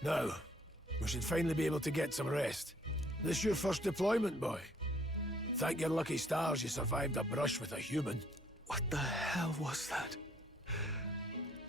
Now, we should finally be able to get some rest. This your first deployment, boy. Thank your lucky stars you survived a brush with a human. What the hell was that?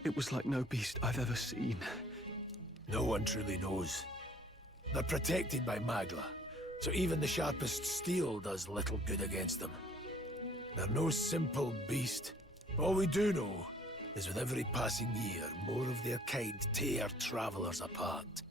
It was like no beast I've ever seen. No one truly knows. They're protected by Magla, so even the sharpest steel does little good against them. They're no simple beast. All we do know is with every passing year, more of their kind tear travelers apart.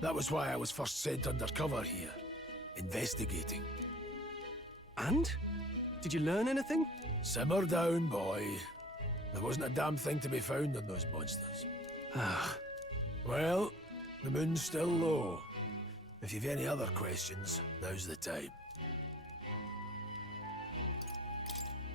That was why I was first sent undercover here, investigating. And? Did you learn anything? Simmer down, boy. There wasn't a damn thing to be found on those monsters. Well, the moon's still low. If you've any other questions, now's the time.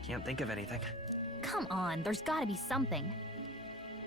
Can't think of anything. Come on, there's gotta be something.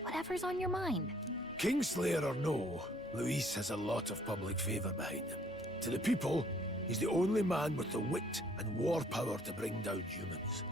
Whatever's on your mind. Kingslayer or no, Luis has a lot of public favor behind him. To the people, he's the only man with the wit and war power to bring down humans.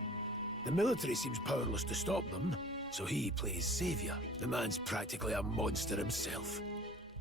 The military seems powerless to stop them, so he plays savior. The man's practically a monster himself.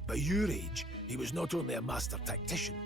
By your age, he was not only a master tactician,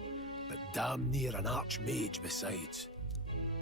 but damn near an archmage besides.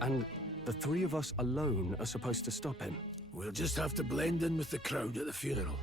And the three of us alone are supposed to stop him? We'll just have to blend in with the crowd at the funeral.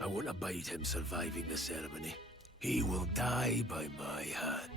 I won't abide him surviving the ceremony. He will die by my hand.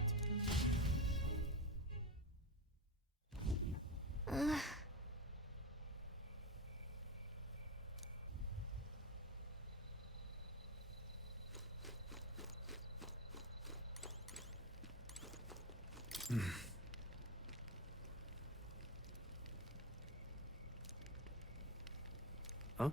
Huh?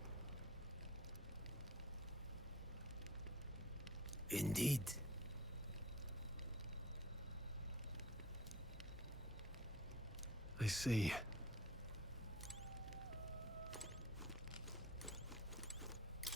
Indeed. I see.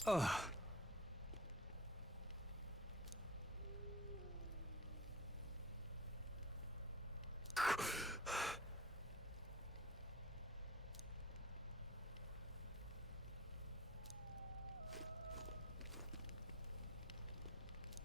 Ugh.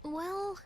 Well...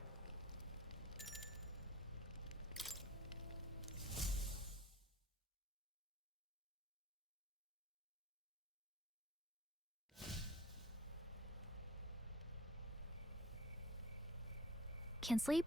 Can't sleep?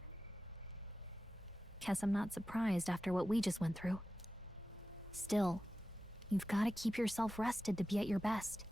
Guess I'm not surprised after what we just went through. Still, you've got to keep yourself rested to be at your best.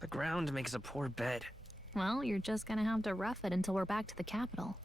The ground makes a poor bed. Well, you're just gonna have to rough it until we're back to the capital.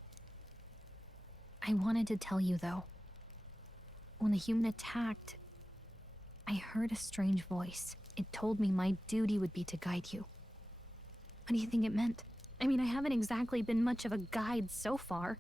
I wanted to tell you, though. When the human attacked, I heard a strange voice. It told me my duty would be to guide you. What do you think it meant? I mean, I haven't exactly been much of a guide so far.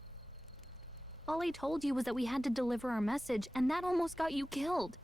All I told you was that we had to deliver our message, and that almost got you killed.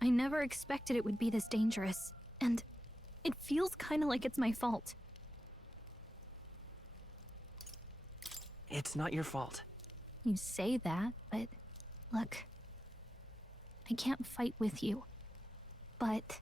I never expected it would be this dangerous, and it feels kinda like it's my fault. It's not your fault. You say that, but look, I can't fight with you. But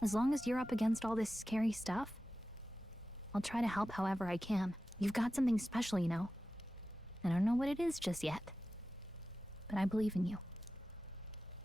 as long as you're up against all this scary stuff, I'll try to help however I can. You've got something special, you know. I don't know what it is just yet, but I believe in you.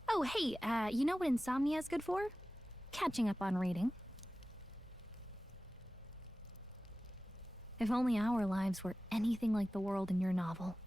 Oh, hey, you know what insomnia is good for? Catching up on reading. If only our lives were anything like the world in your novel.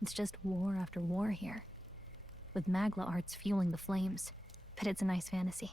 It's just war after war here, with Magla arts fueling the flames, but it's a nice fantasy.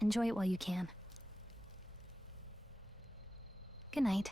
Enjoy it while you can. Good night.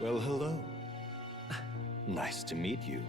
Well, hello. Nice to meet you.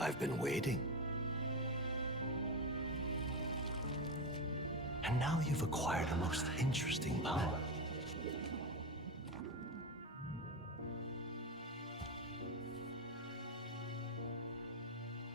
I've been waiting. And now you've acquired a most interesting power.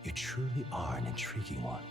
You truly are an intriguing one.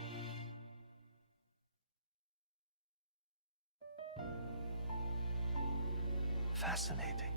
Fascinating.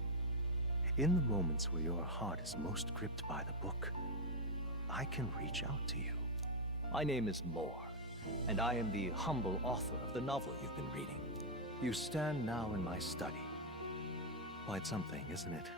In the moments where your heart is most gripped by the book, I can reach out to you. My name is Moore, and I am the humble author of the novel you've been reading. You stand now in my study. Quite something, isn't it?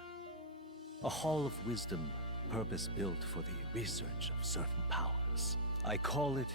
A hall of wisdom, purpose-built for the research of certain powers. I call it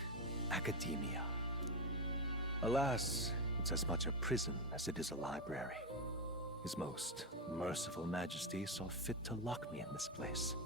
academia. Alas, it's as much a prison as it is a library. His most merciful majesty saw fit to lock me in this place.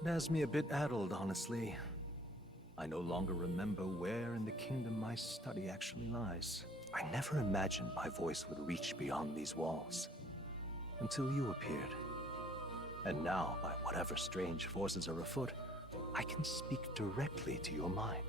It has me a bit addled, honestly. I no longer remember where in the kingdom my study actually lies. I never imagined my voice would reach beyond these walls. Until you appeared. And now, by whatever strange forces are afoot, I can speak directly to your mind.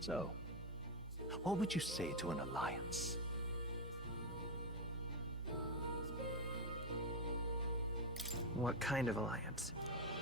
So, what would you say to an alliance? What kind of alliance?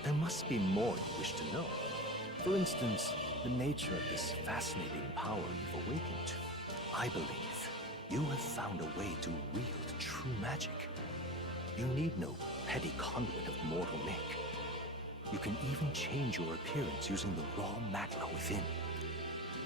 There must be more you wish to know. For instance, the nature of this fascinating power you've awakened to. I believe you have found a way to wield true magic. You need no petty conduit of mortal make. You can even change your appearance using the raw magla within.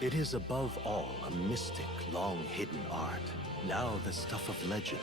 It is above all a mystic, long-hidden art, now the stuff of legend.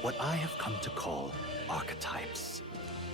What I have come to call archetypes.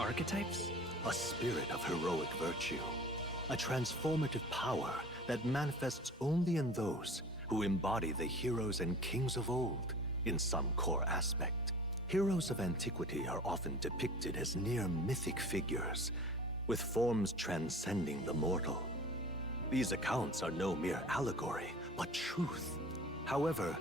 Archetypes? A spirit of heroic virtue. A transformative power that manifests only in those who embody the heroes and kings of old in some core aspect. Heroes of antiquity are often depicted as near mythic figures, with forms transcending the mortal. These accounts are no mere allegory, but truth. However,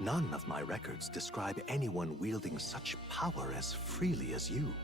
none of my records describe anyone wielding such power as freely as you.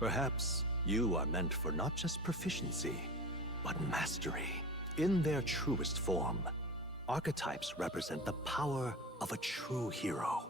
Perhaps you are meant for not just proficiency, but mastery. In their truest form, archetypes represent the power of a true hero.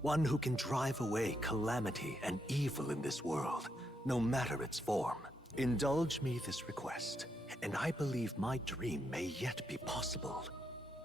One who can drive away calamity and evil in this world, no matter its form. Indulge me this request, and I believe my dream may yet be possible.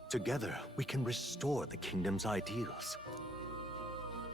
Together, we can restore the kingdom's ideals.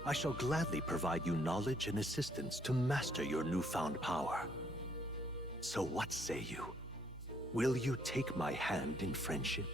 I shall gladly provide you knowledge and assistance to master your newfound power. So what say you? Will you take my hand in friendship?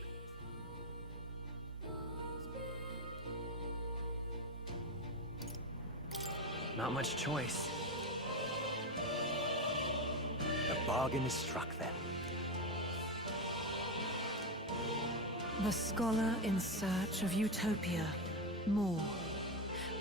Not much choice. The bargain is struck then. The scholar in search of utopia. More.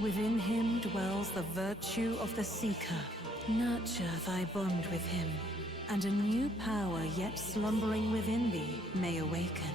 Within him dwells the virtue of the seeker. Nurture thy bond with him, and a new power yet slumbering within thee may awaken.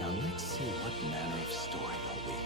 Now let's see what manner of story you'll weave.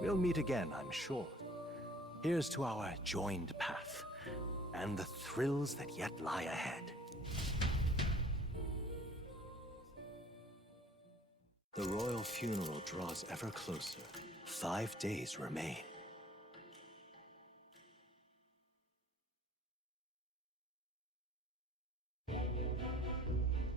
We'll meet again, I'm sure. Here's to our joined path, and the thrills that yet lie ahead. The royal funeral draws ever closer. 5 days remain.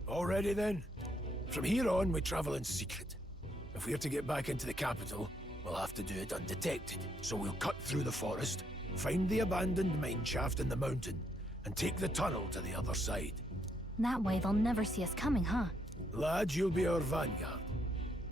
Already then? From here on, we travel in secret. If we're to get back into the capital, we'll have to do it undetected. So we'll cut through the forest, find the abandoned mine shaft in the mountain, and take the tunnel to the other side. That way they'll never see us coming, huh? Lad, you'll be our vanguard.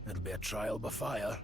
It'll be a trial by fire,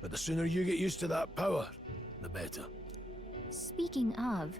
but the sooner you get used to that power, the better. Speaking of,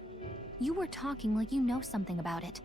you were talking like you know something about it.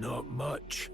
Not much.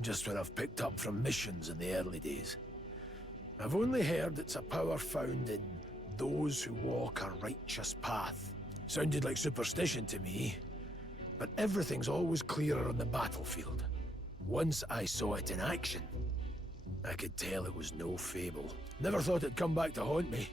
Just what I've picked up from missions in the early days. I've only heard it's a power found in those who walk a righteous path. Sounded like superstition to me, but everything's always clearer on the battlefield. Once I saw it in action, I could tell it was no fable. Never thought it'd come back to haunt me.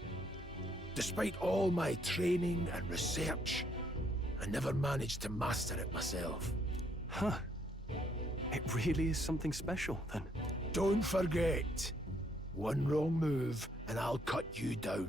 Despite all my training and research, I never managed to master it myself. Huh. It really is something special, then. Don't forget. One wrong move, and I'll cut you down.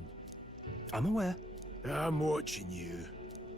I'm aware. I'm watching you.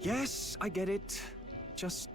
Yes, I get it. Just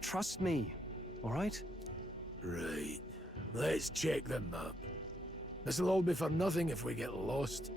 trust me, all right? Right. Let's check the map. This'll all be for nothing if we get lost.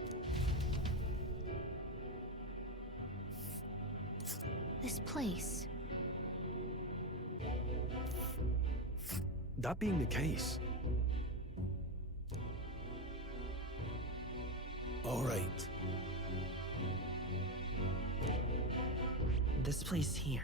This place. That being the case... All right. This place here.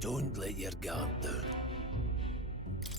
Don't let your guard down.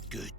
Good.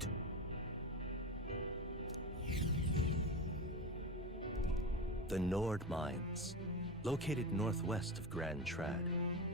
The Nord Mines, located northwest of Grand Trad.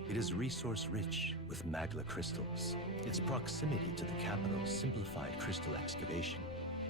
It is resource-rich with magla crystals. Its proximity to the capital simplified crystal excavation,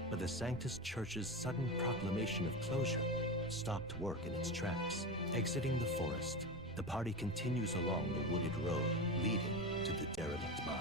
but the Sanctus Church's sudden proclamation of closure stopped work in its tracks. Exiting the forest, the party continues along the wooded road leading to the derelict mine.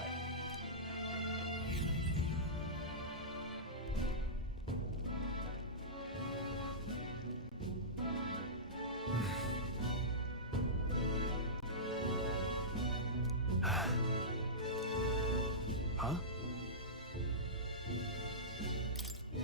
Huh?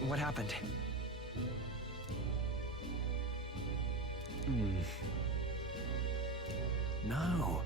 What happened? No.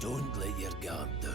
Don't let your guard down.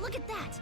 Look at that!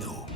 No.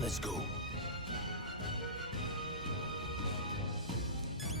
Let's go.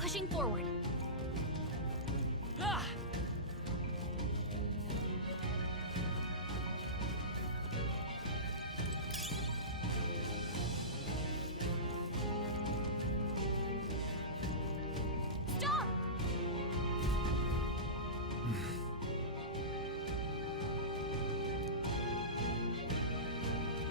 Pushing forward. Ah!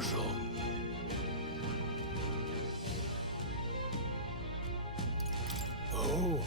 puzzle. Oh.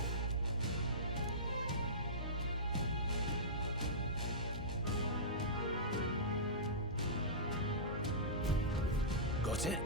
Got it?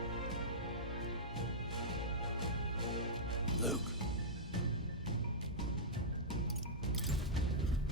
Luke.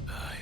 Aye.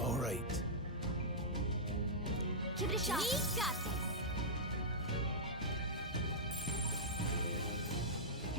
All right. Give it a shot. We got this.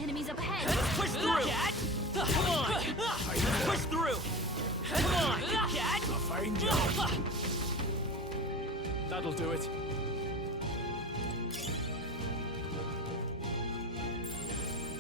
Enemies up ahead. Let's push through! Cat! Come on! Let's push through! Come on, Cat! I'll find you. That'll do it.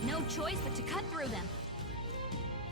No choice but to cut through them.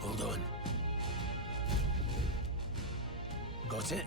Hold on. Got it?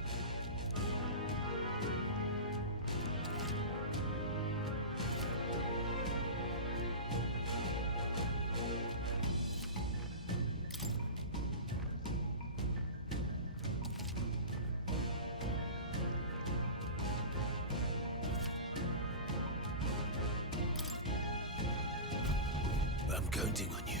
I'm counting on you.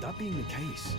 That being the case,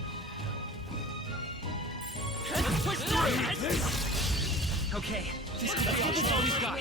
Let's push through! Okay, this is all we've got.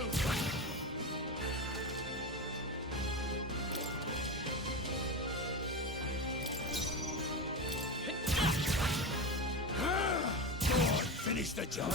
Go on, finish the job.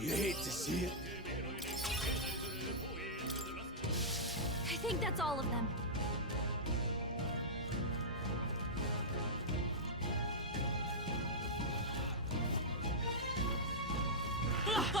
You hate to see it. I think that's all of them. Alright,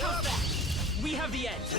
how's that? We have the edge.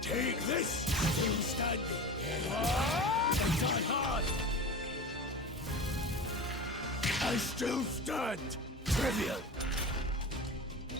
Take this! Still standing. I got hard. I still stand. Trivial.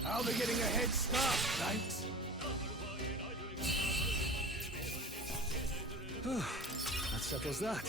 I'll be getting a head start, thanks. that settles that.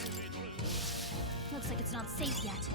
Looks like it's not safe yet.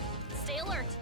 Stay alert.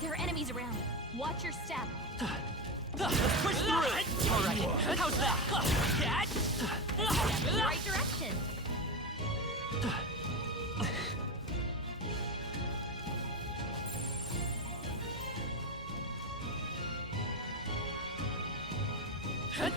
There are enemies around. Watch your step. Let's push through! Alright, how's that? Cat? Step in the right direction.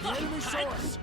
The enemy saw us!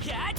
Cat?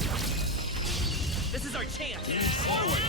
This is our chance! Forward!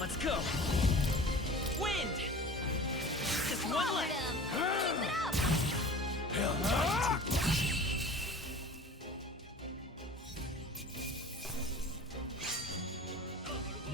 Let's go! Wind! Just one left! Keep it up!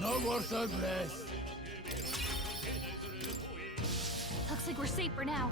No worth our breath. Looks like we're safe for now.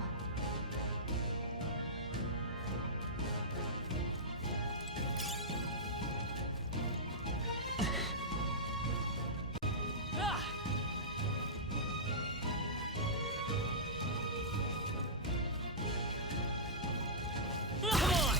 Come on!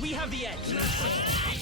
We have the edge!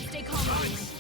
Stay calm, Louise.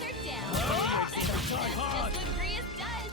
They're down. Just what Grius does.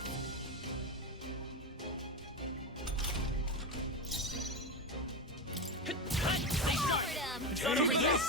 Covered him.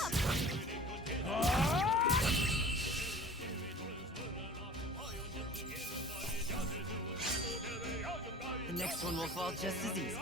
The next one will fall just as easy.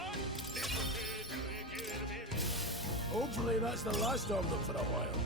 Hopefully that's the last of them for a while.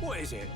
What is it?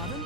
Pardon?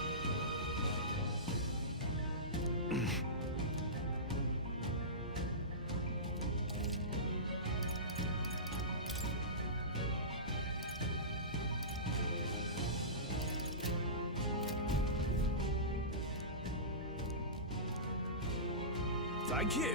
Thank you.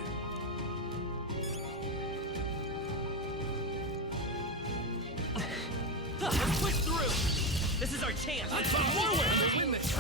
Let's push through! This is our chance! Let's move forward! Win this!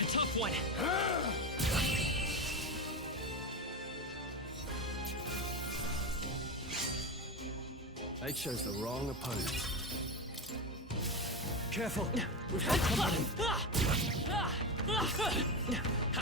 A tough one! I chose the wrong opponent. Careful! We've got company!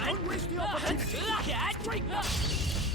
Don't waste the opportunity!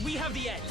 We have the edge!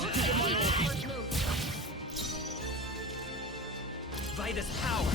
By this power!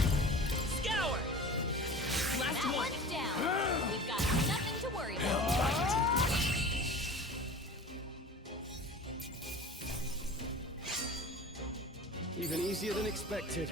Scour! Last That one! one's down. We've got nothing to worry about. Even easier than expected.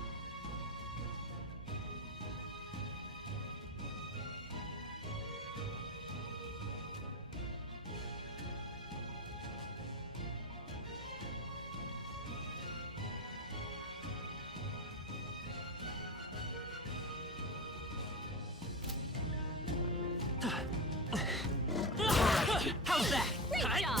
How's that? Great job.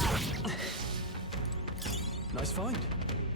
Nice find.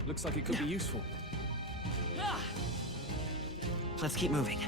Looks like it could be useful. Let's keep moving.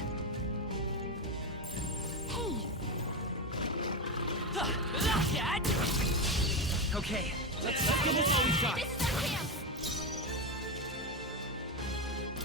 Okay, let's give this all we've got. This is our chance.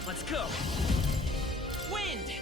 Let's go. Wind.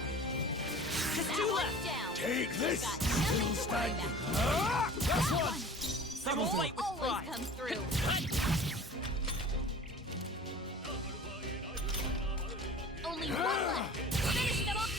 Just That two one's left. down. Take this! We've got nothing to worry about. That's That one! Someone fight with always pride. comes through. Only one left. Finish them off.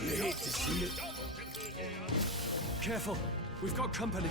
You hate to see it. Careful. We've got company.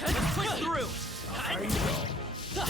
Let's push through. Fine job.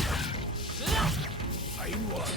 Fine one.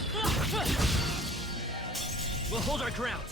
We'll hold our ground.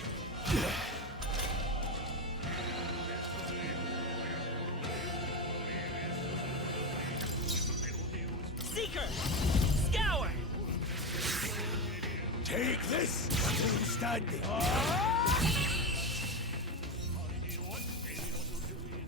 Seeker! Scour! Take this! Still standing.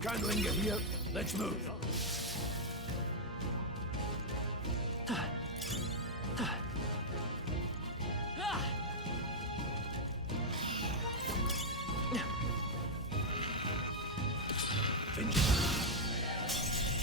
Can't linger here. Let's move.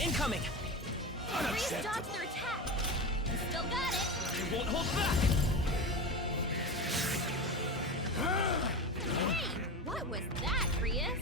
Incoming! Freeze dodge their attack. You still got it. We won't hold back! Hey, what was that, Prius?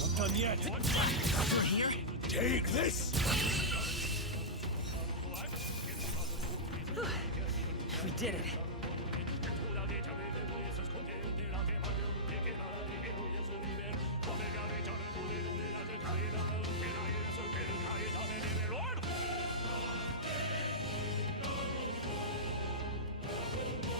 Not done yet. You're here? Take this! We did it.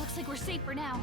Looks like we're safe for now.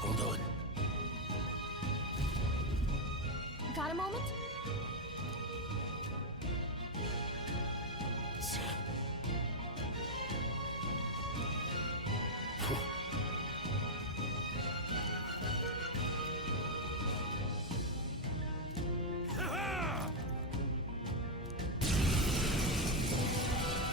Hold on. Got a moment?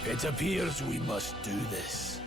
It appears we must do this.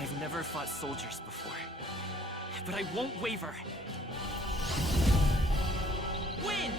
I've never fought soldiers before, but I won't waver. Wind!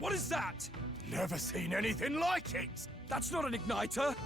What is that? Never seen anything like it! That's not an igniter!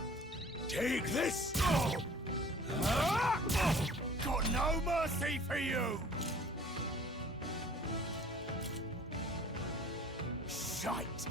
Take this! Got no mercy for you! Shite!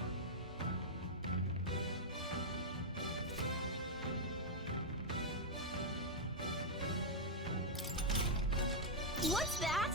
What's that?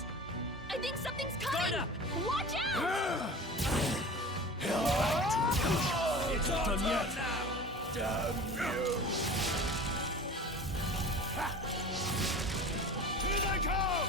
I think something's coming! Guard up! Watch out! It's not done yet! Damn you! Here they come!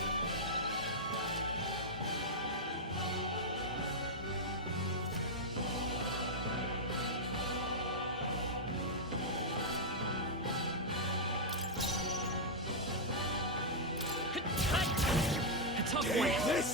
Take this!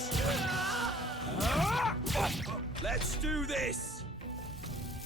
Let's do this!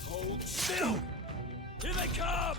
Hold still! Here they come!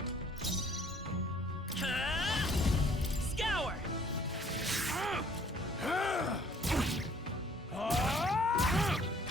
Scour!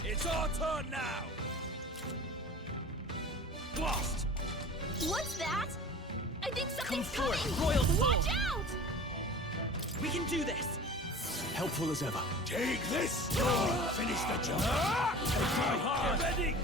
It's our turn now! Blast! What's that? I think something's Come forth, coming! Royal Soul! Watch out! We can do this! Helpful as ever. Take this! Finish the job! Get ready!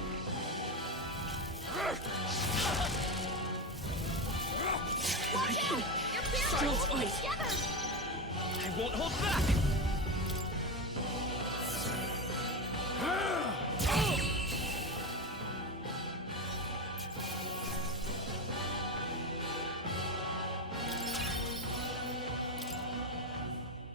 Watch out! Your parents are Still holding fight. together! I won't hold back!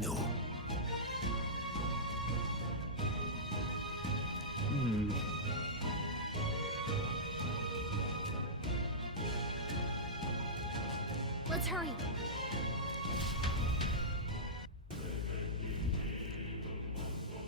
No. Let's hurry.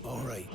All right.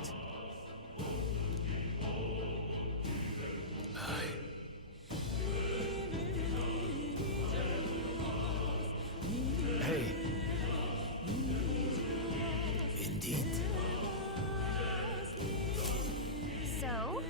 Hey. Indeed. So?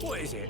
What is it?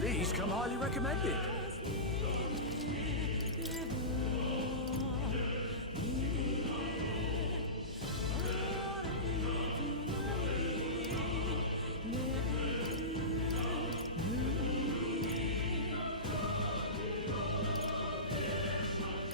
These come highly recommended.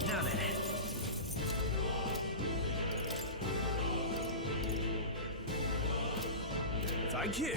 Now then. Thank you.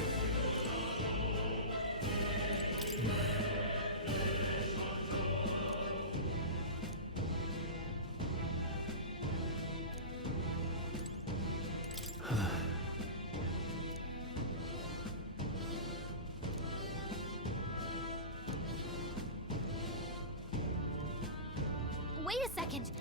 Wait a second.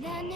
Then...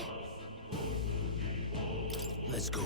Let's go.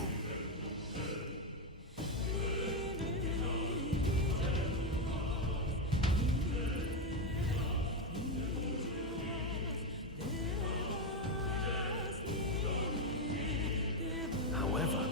However,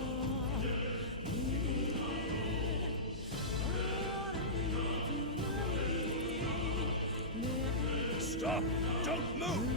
Stop! Don't move!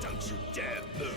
Don't you dare move!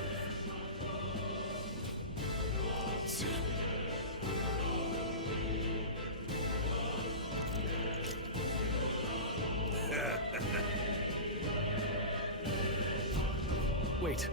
wait.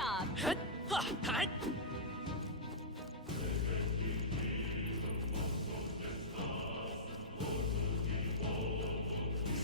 job.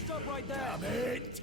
Stop right there! Damn it!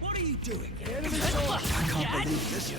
What are you doing? I can't believe this.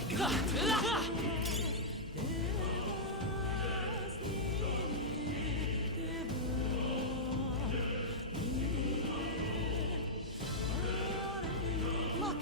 Look!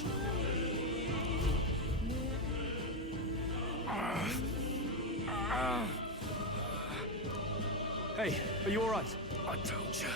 Hey, are you alright? I told you.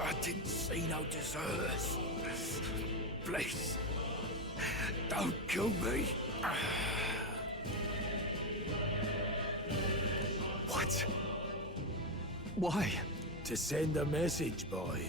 I didn't see no deserters. Please. Don't kill me. What? Why? To send a message, boy.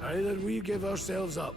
Either we give ourselves up,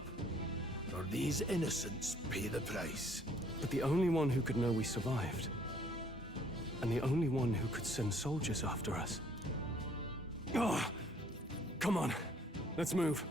or these innocents pay the price. But the only one who could know we survived, and the only one who could send soldiers after us. Oh, come on, let's move.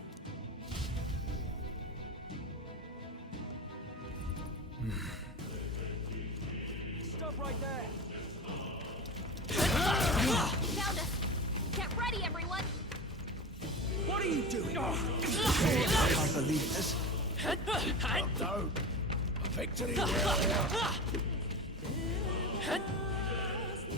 Stop right there! Found us! Get ready, everyone! What are you doing? I can't believe this. Calm down. Victory warrior.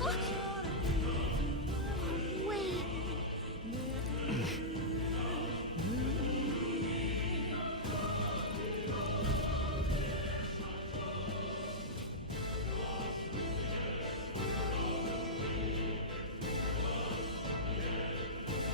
Look! Wait.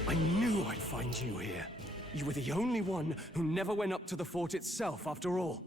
I knew I'd find you here. You were the only one who never went up to the fort itself, after all.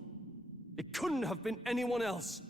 It couldn't have been anyone else.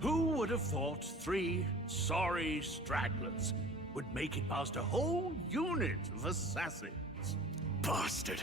Who would have thought 3 sorry stragglers would make it past a whole unit of assassins? Bastard!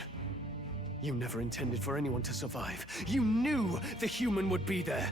You never intended for anyone to survive. You knew the human would be there.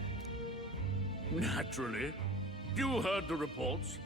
Naturally. You heard the reports.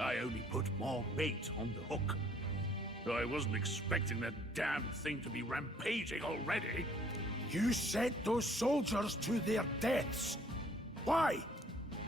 I only put more bait on the hook. I wasn't expecting that damn thing to be rampaging already. You sent those soldiers to their deaths. Why?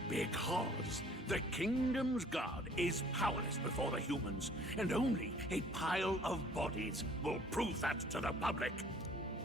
Because the Kingdom's Guard is powerless before the humans, and only a pile of bodies will prove that to the public.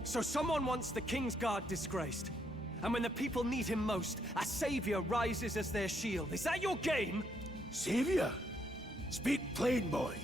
So someone wants the King's Guard disgraced. And when the people need him most, a savior rises as their shield. Is that your game? Savior? Speak plain, boy.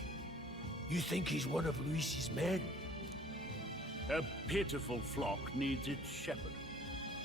You think he's one of Luis's men? A pitiful flock needs its shepherd.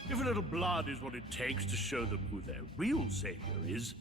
If a little blood is what it takes to show them who their real savior is,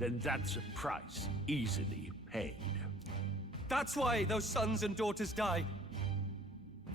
then that's a price easily paid. That's why those sons and daughters died.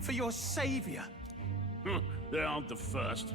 For your savior. They aren't the first.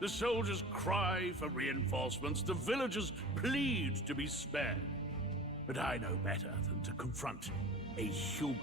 The soldiers cry for reinforcements, the villagers plead to be spared. But I know better than to confront a human.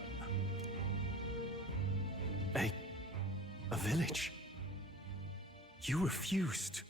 A village? You refused.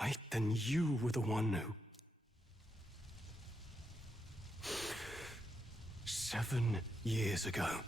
Wait, then you were the one who... 7 years ago,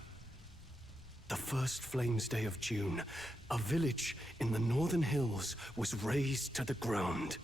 the first Flames Day of June, a village in the northern hills was razed to the ground.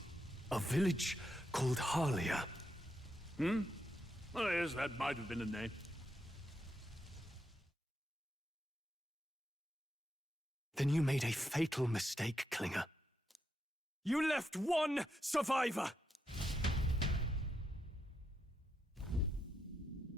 A village called Harlia. Oh, yes, that might have been a name. Then you made a fatal mistake, Klinger. You left one survivor!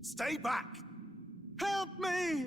Stay back! Help me!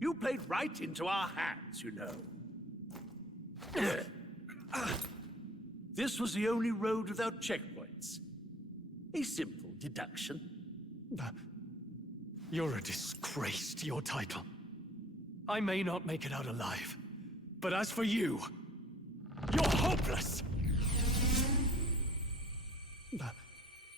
You played right into our hands, you know. This was the only road without checkpoints. A simple deduction. You're a disgrace to your title. I may not make it out alive, but as for you, you're hopeless!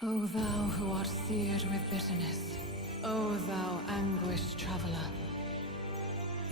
O thou who art seared with bitterness, O thou anguished traveler,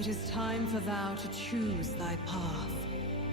it is time for thou to choose thy path.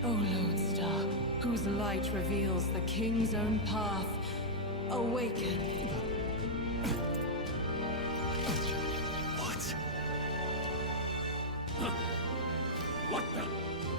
O lodestar, whose light reveals the king's own path, Awaken. What? Huh? What the?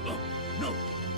Oh, no!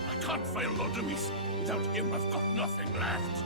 I can't fail Lord Luis. Without him, I've got nothing left.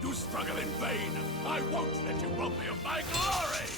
You struggle in vain. I won't let you rob me of my glory!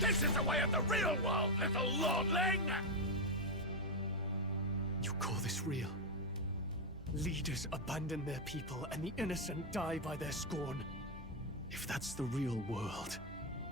This is the way of the real world, little lordling! You call this real? Leaders abandon their people and the innocent die by their scorn. If that's the real world,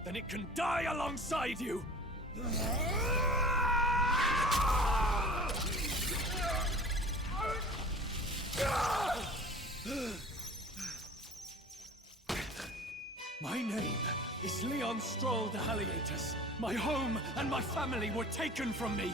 then it can die alongside you! My name is Leon Stroll de Halliatus. My home and my family were taken from me.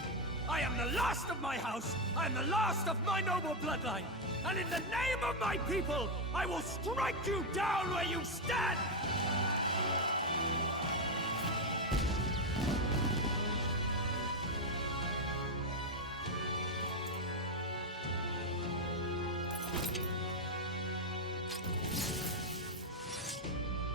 I am the last of my house. I am the last of my noble bloodline. And in the name of my people, I will strike you down where you stand!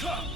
Come!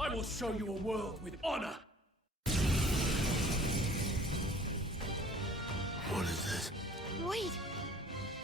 I will show you a world with honor! What is this? Wait,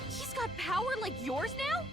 he's got power like yours now?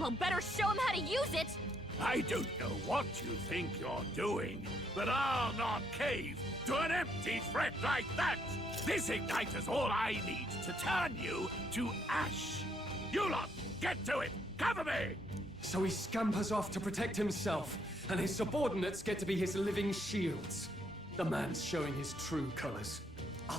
Well, better show him how to use it! I don't know what you think you're doing, but I'll not cave to an empty threat like that! This igniter's all I need to turn you to ash! You lot, get to it! Cover me! So he scampers off to protect himself, and his subordinates get to be his living shields. The man's showing his true colors. I'll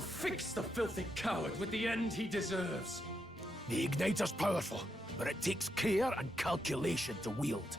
fix the filthy coward with the end he deserves. The igniter's powerful, but it takes care and calculation to wield.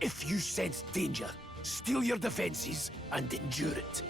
If you sense danger, steel your defenses and endure it.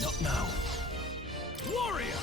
Not now. Warrior!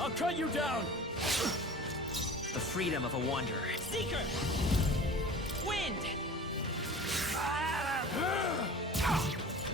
I'll cut you down! The freedom of a wanderer. Seeker! Wind!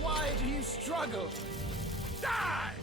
Why do you struggle? Die!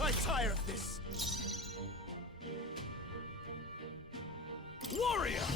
I'm tired of this! Warrior!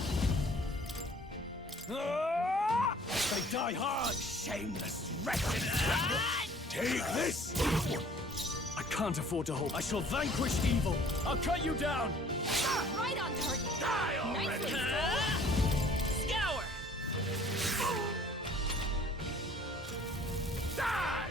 They die hard, shameless wretches! Take this! I can't afford to hold. I shall vanquish evil! I'll cut you down! Right on target! Die already! Nicely done. Scour! Die!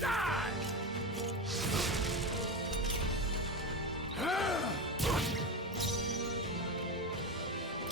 Die!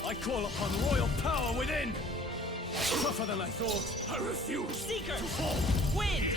I call upon royal power within! Tougher than I thought. I refuse Seeker! to fall! Wind!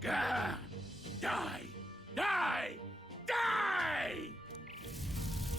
Die! Die! Die! Die!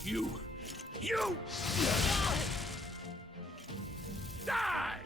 You! Die!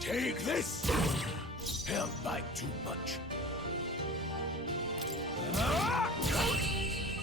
Take this! Held back too much.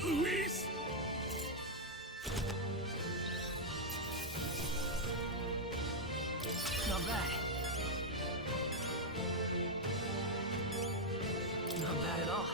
Luis! Not bad. Not bad at all.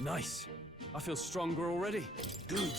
Nice. I feel stronger already. Good.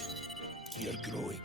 You're growing.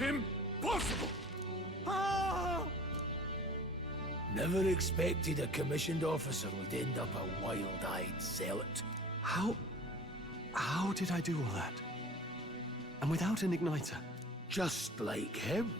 Impossible! Never expected a commissioned officer would end up a wild-eyed zealot. How did I do all that? And without an igniter? Just like him.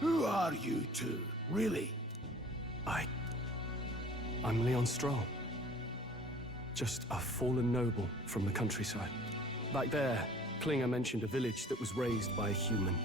Who are you two, really? I'm Leon Stroll. Just a fallen noble from the countryside. Back there, Klinger mentioned a village that was raised by a human.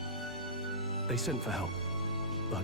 They sent for help, but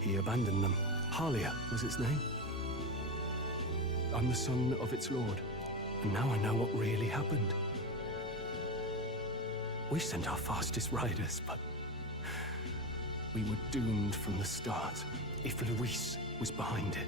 he abandoned them. Halia was its name. I'm the son of its lord, and now I know what really happened. We sent our fastest riders, but we were doomed from the start. If Luis was behind it,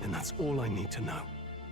then that's all I need to know.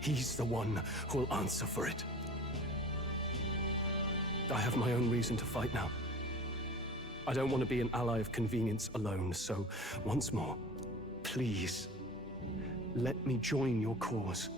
He's the one who'll answer for it. I have my own reason to fight now. I don't want to be an ally of convenience alone, so once more, please, let me join your cause.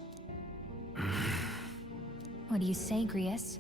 What do you say, Grius?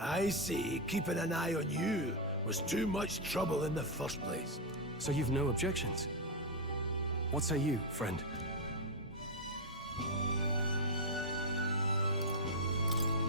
I see keeping an eye on you was too much trouble in the first place. So you've no objections? What say you, friend?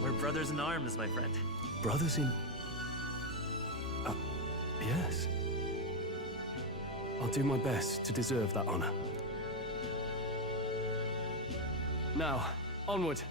We're brothers in arms, my friend. Brothers in... yes. I'll do my best to deserve that honor. Now, onward.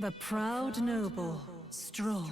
The proud noble, Stroll.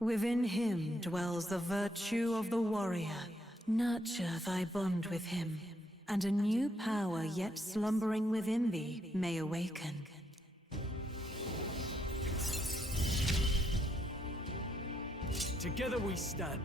Within him dwells the virtue of the warrior. Nurture thy bond with him, and a new power yet slumbering within thee may awaken. Together we stand.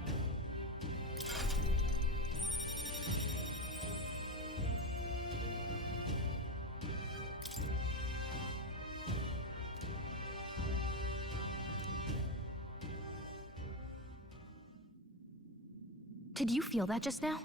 Did you feel that just now?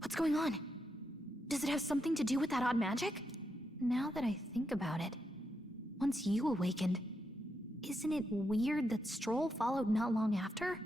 What's going on? Does it have something to do with that odd magic? Now that I think about it, once you awakened, isn't it weird that Stroll followed not long after?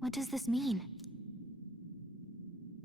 What does this mean?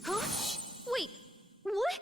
Huh? Wait, what?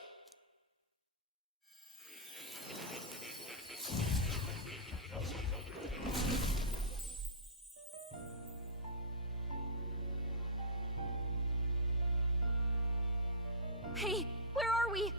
Hey, where are we?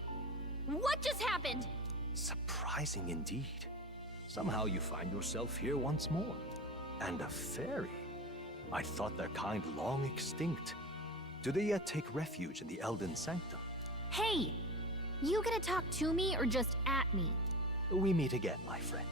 What just happened? Surprising indeed. Somehow you find yourself here once more. And a fairy. I thought their kind long extinct. Do they yet take refuge in the Elden Sanctum? Hey! You gonna talk to me or just at me? We meet again, my friend.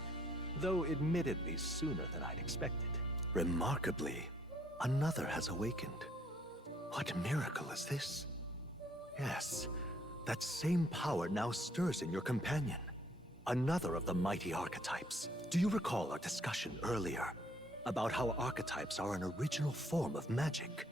Though admittedly sooner than I'd expected. Remarkably, another has awakened. What miracle is this? Yes, that same power now stirs in your companion. Another of the mighty archetypes. Do you recall our discussion earlier about how archetypes are an original form of magic?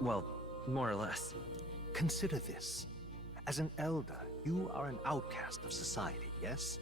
Well, more or less. Consider this. As an elder, you are an outcast of society, yes?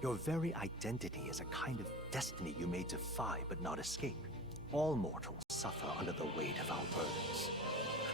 Your very identity is a kind of destiny you may defy but not escape. All mortals suffer under the weight of our burdens.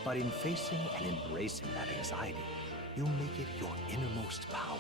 But in facing and embracing that anxiety, you make it your innermost power.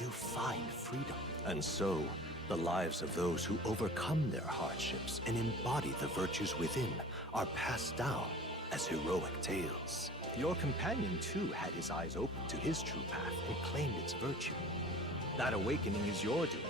You find freedom. And so, the lives of those who overcome their hardships and embody the virtues within are passed down as heroic tales. Your companion, too, had his eyes open to his true path and claimed its virtue. That awakening is your doing.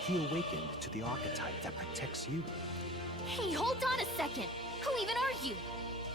He awakened to the archetype that protects you. Hey, hold on a second! Who even are you?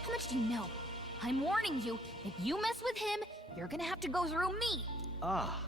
How much do you know? I'm warning you, if you mess with him, you're gonna have to go through me! Ah,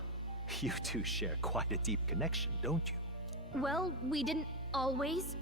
you two share quite a deep connection, don't you? Well, we didn't always.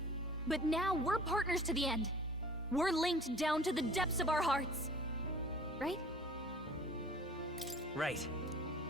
But now we're partners to the end. We're linked down to the depths of our hearts. Right? Right.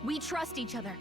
We trust each other.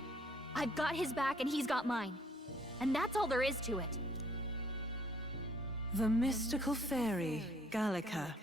I've got his back and he's got mine. And that's all there is to it. The mystical fairy, Gallica.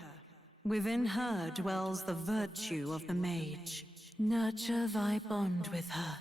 Within her dwells the virtue of the mage. Nurture thy bond with her,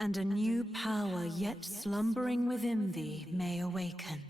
and a new power yet slumbering within thee may awaken.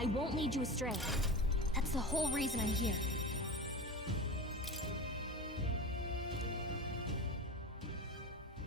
I won't lead you astray. That's the whole reason I'm here.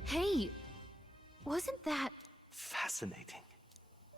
Hey, wasn't that... Fascinating.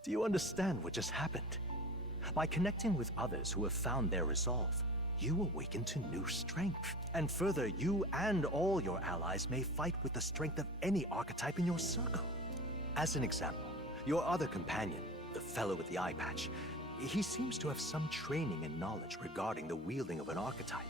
Do you understand what just happened? By connecting with others who have found their resolve, you awaken to new strength. And further, you and all your allies may fight with the strength of any archetype in your circle. As an example, your other companion, the fellow with the eye patch, he seems to have some training and knowledge regarding the wielding of an archetype.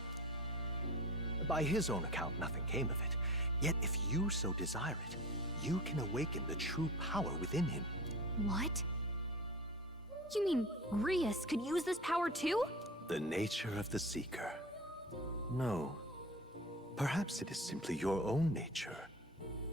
By his own account, nothing came of it. Yet if you so desire it, you can awaken the true power within him. What? You mean Rias could use this power too? The nature of the Seeker. No. Perhaps it is simply your own nature.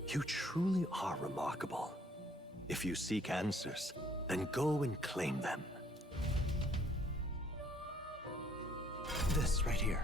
You truly are remarkable. If you seek answers, then go and claim them. This right here.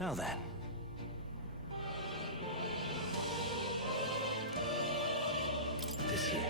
Now then. This here.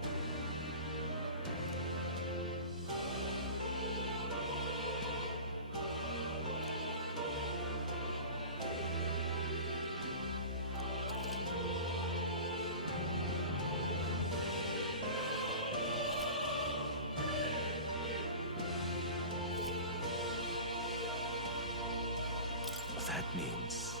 That means...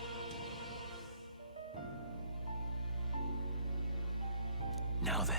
Now then.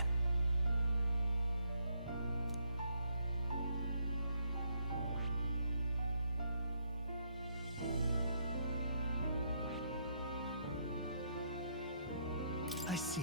I see.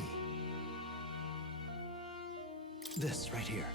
This right here.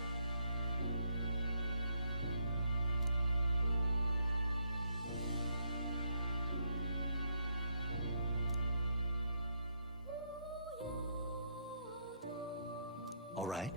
All right.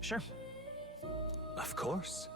Sure. Of course.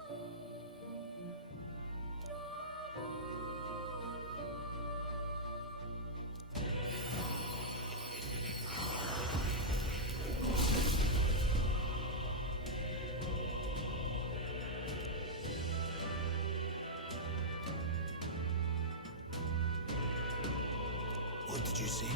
What did you see?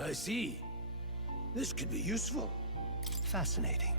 I see. This could be useful. Fascinating.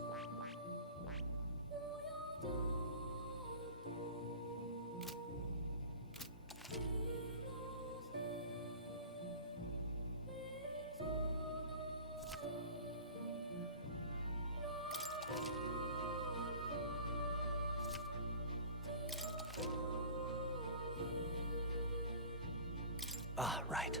Ah, right.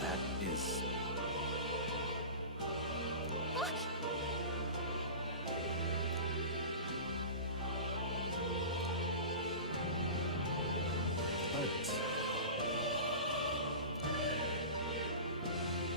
That is...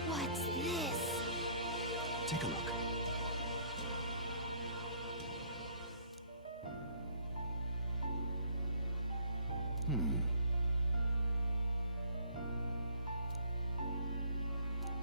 What's this? Take a look.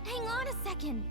Hang on a second.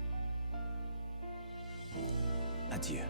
Adieu.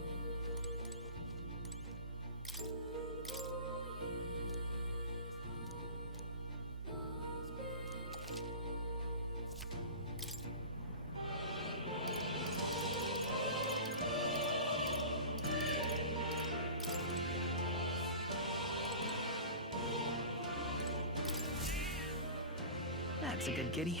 That's a good kitty.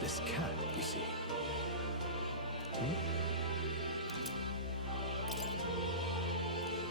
This cat, you see.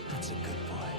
That's a good boy.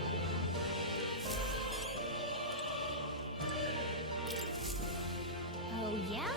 Oh, yeah?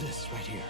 This right here.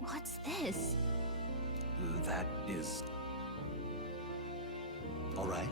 What's this? That is... all right.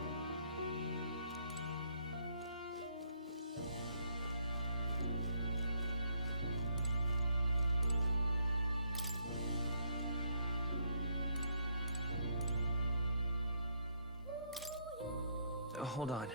Hold on.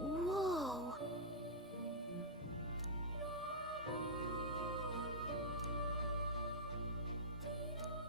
Whoa.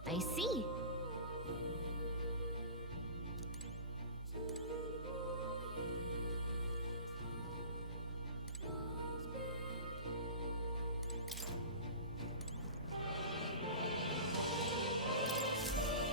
I see.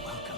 Welcome.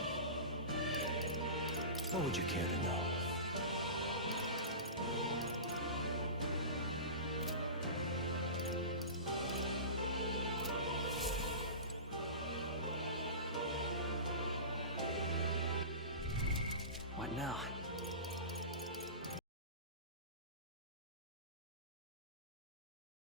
What would you care to know?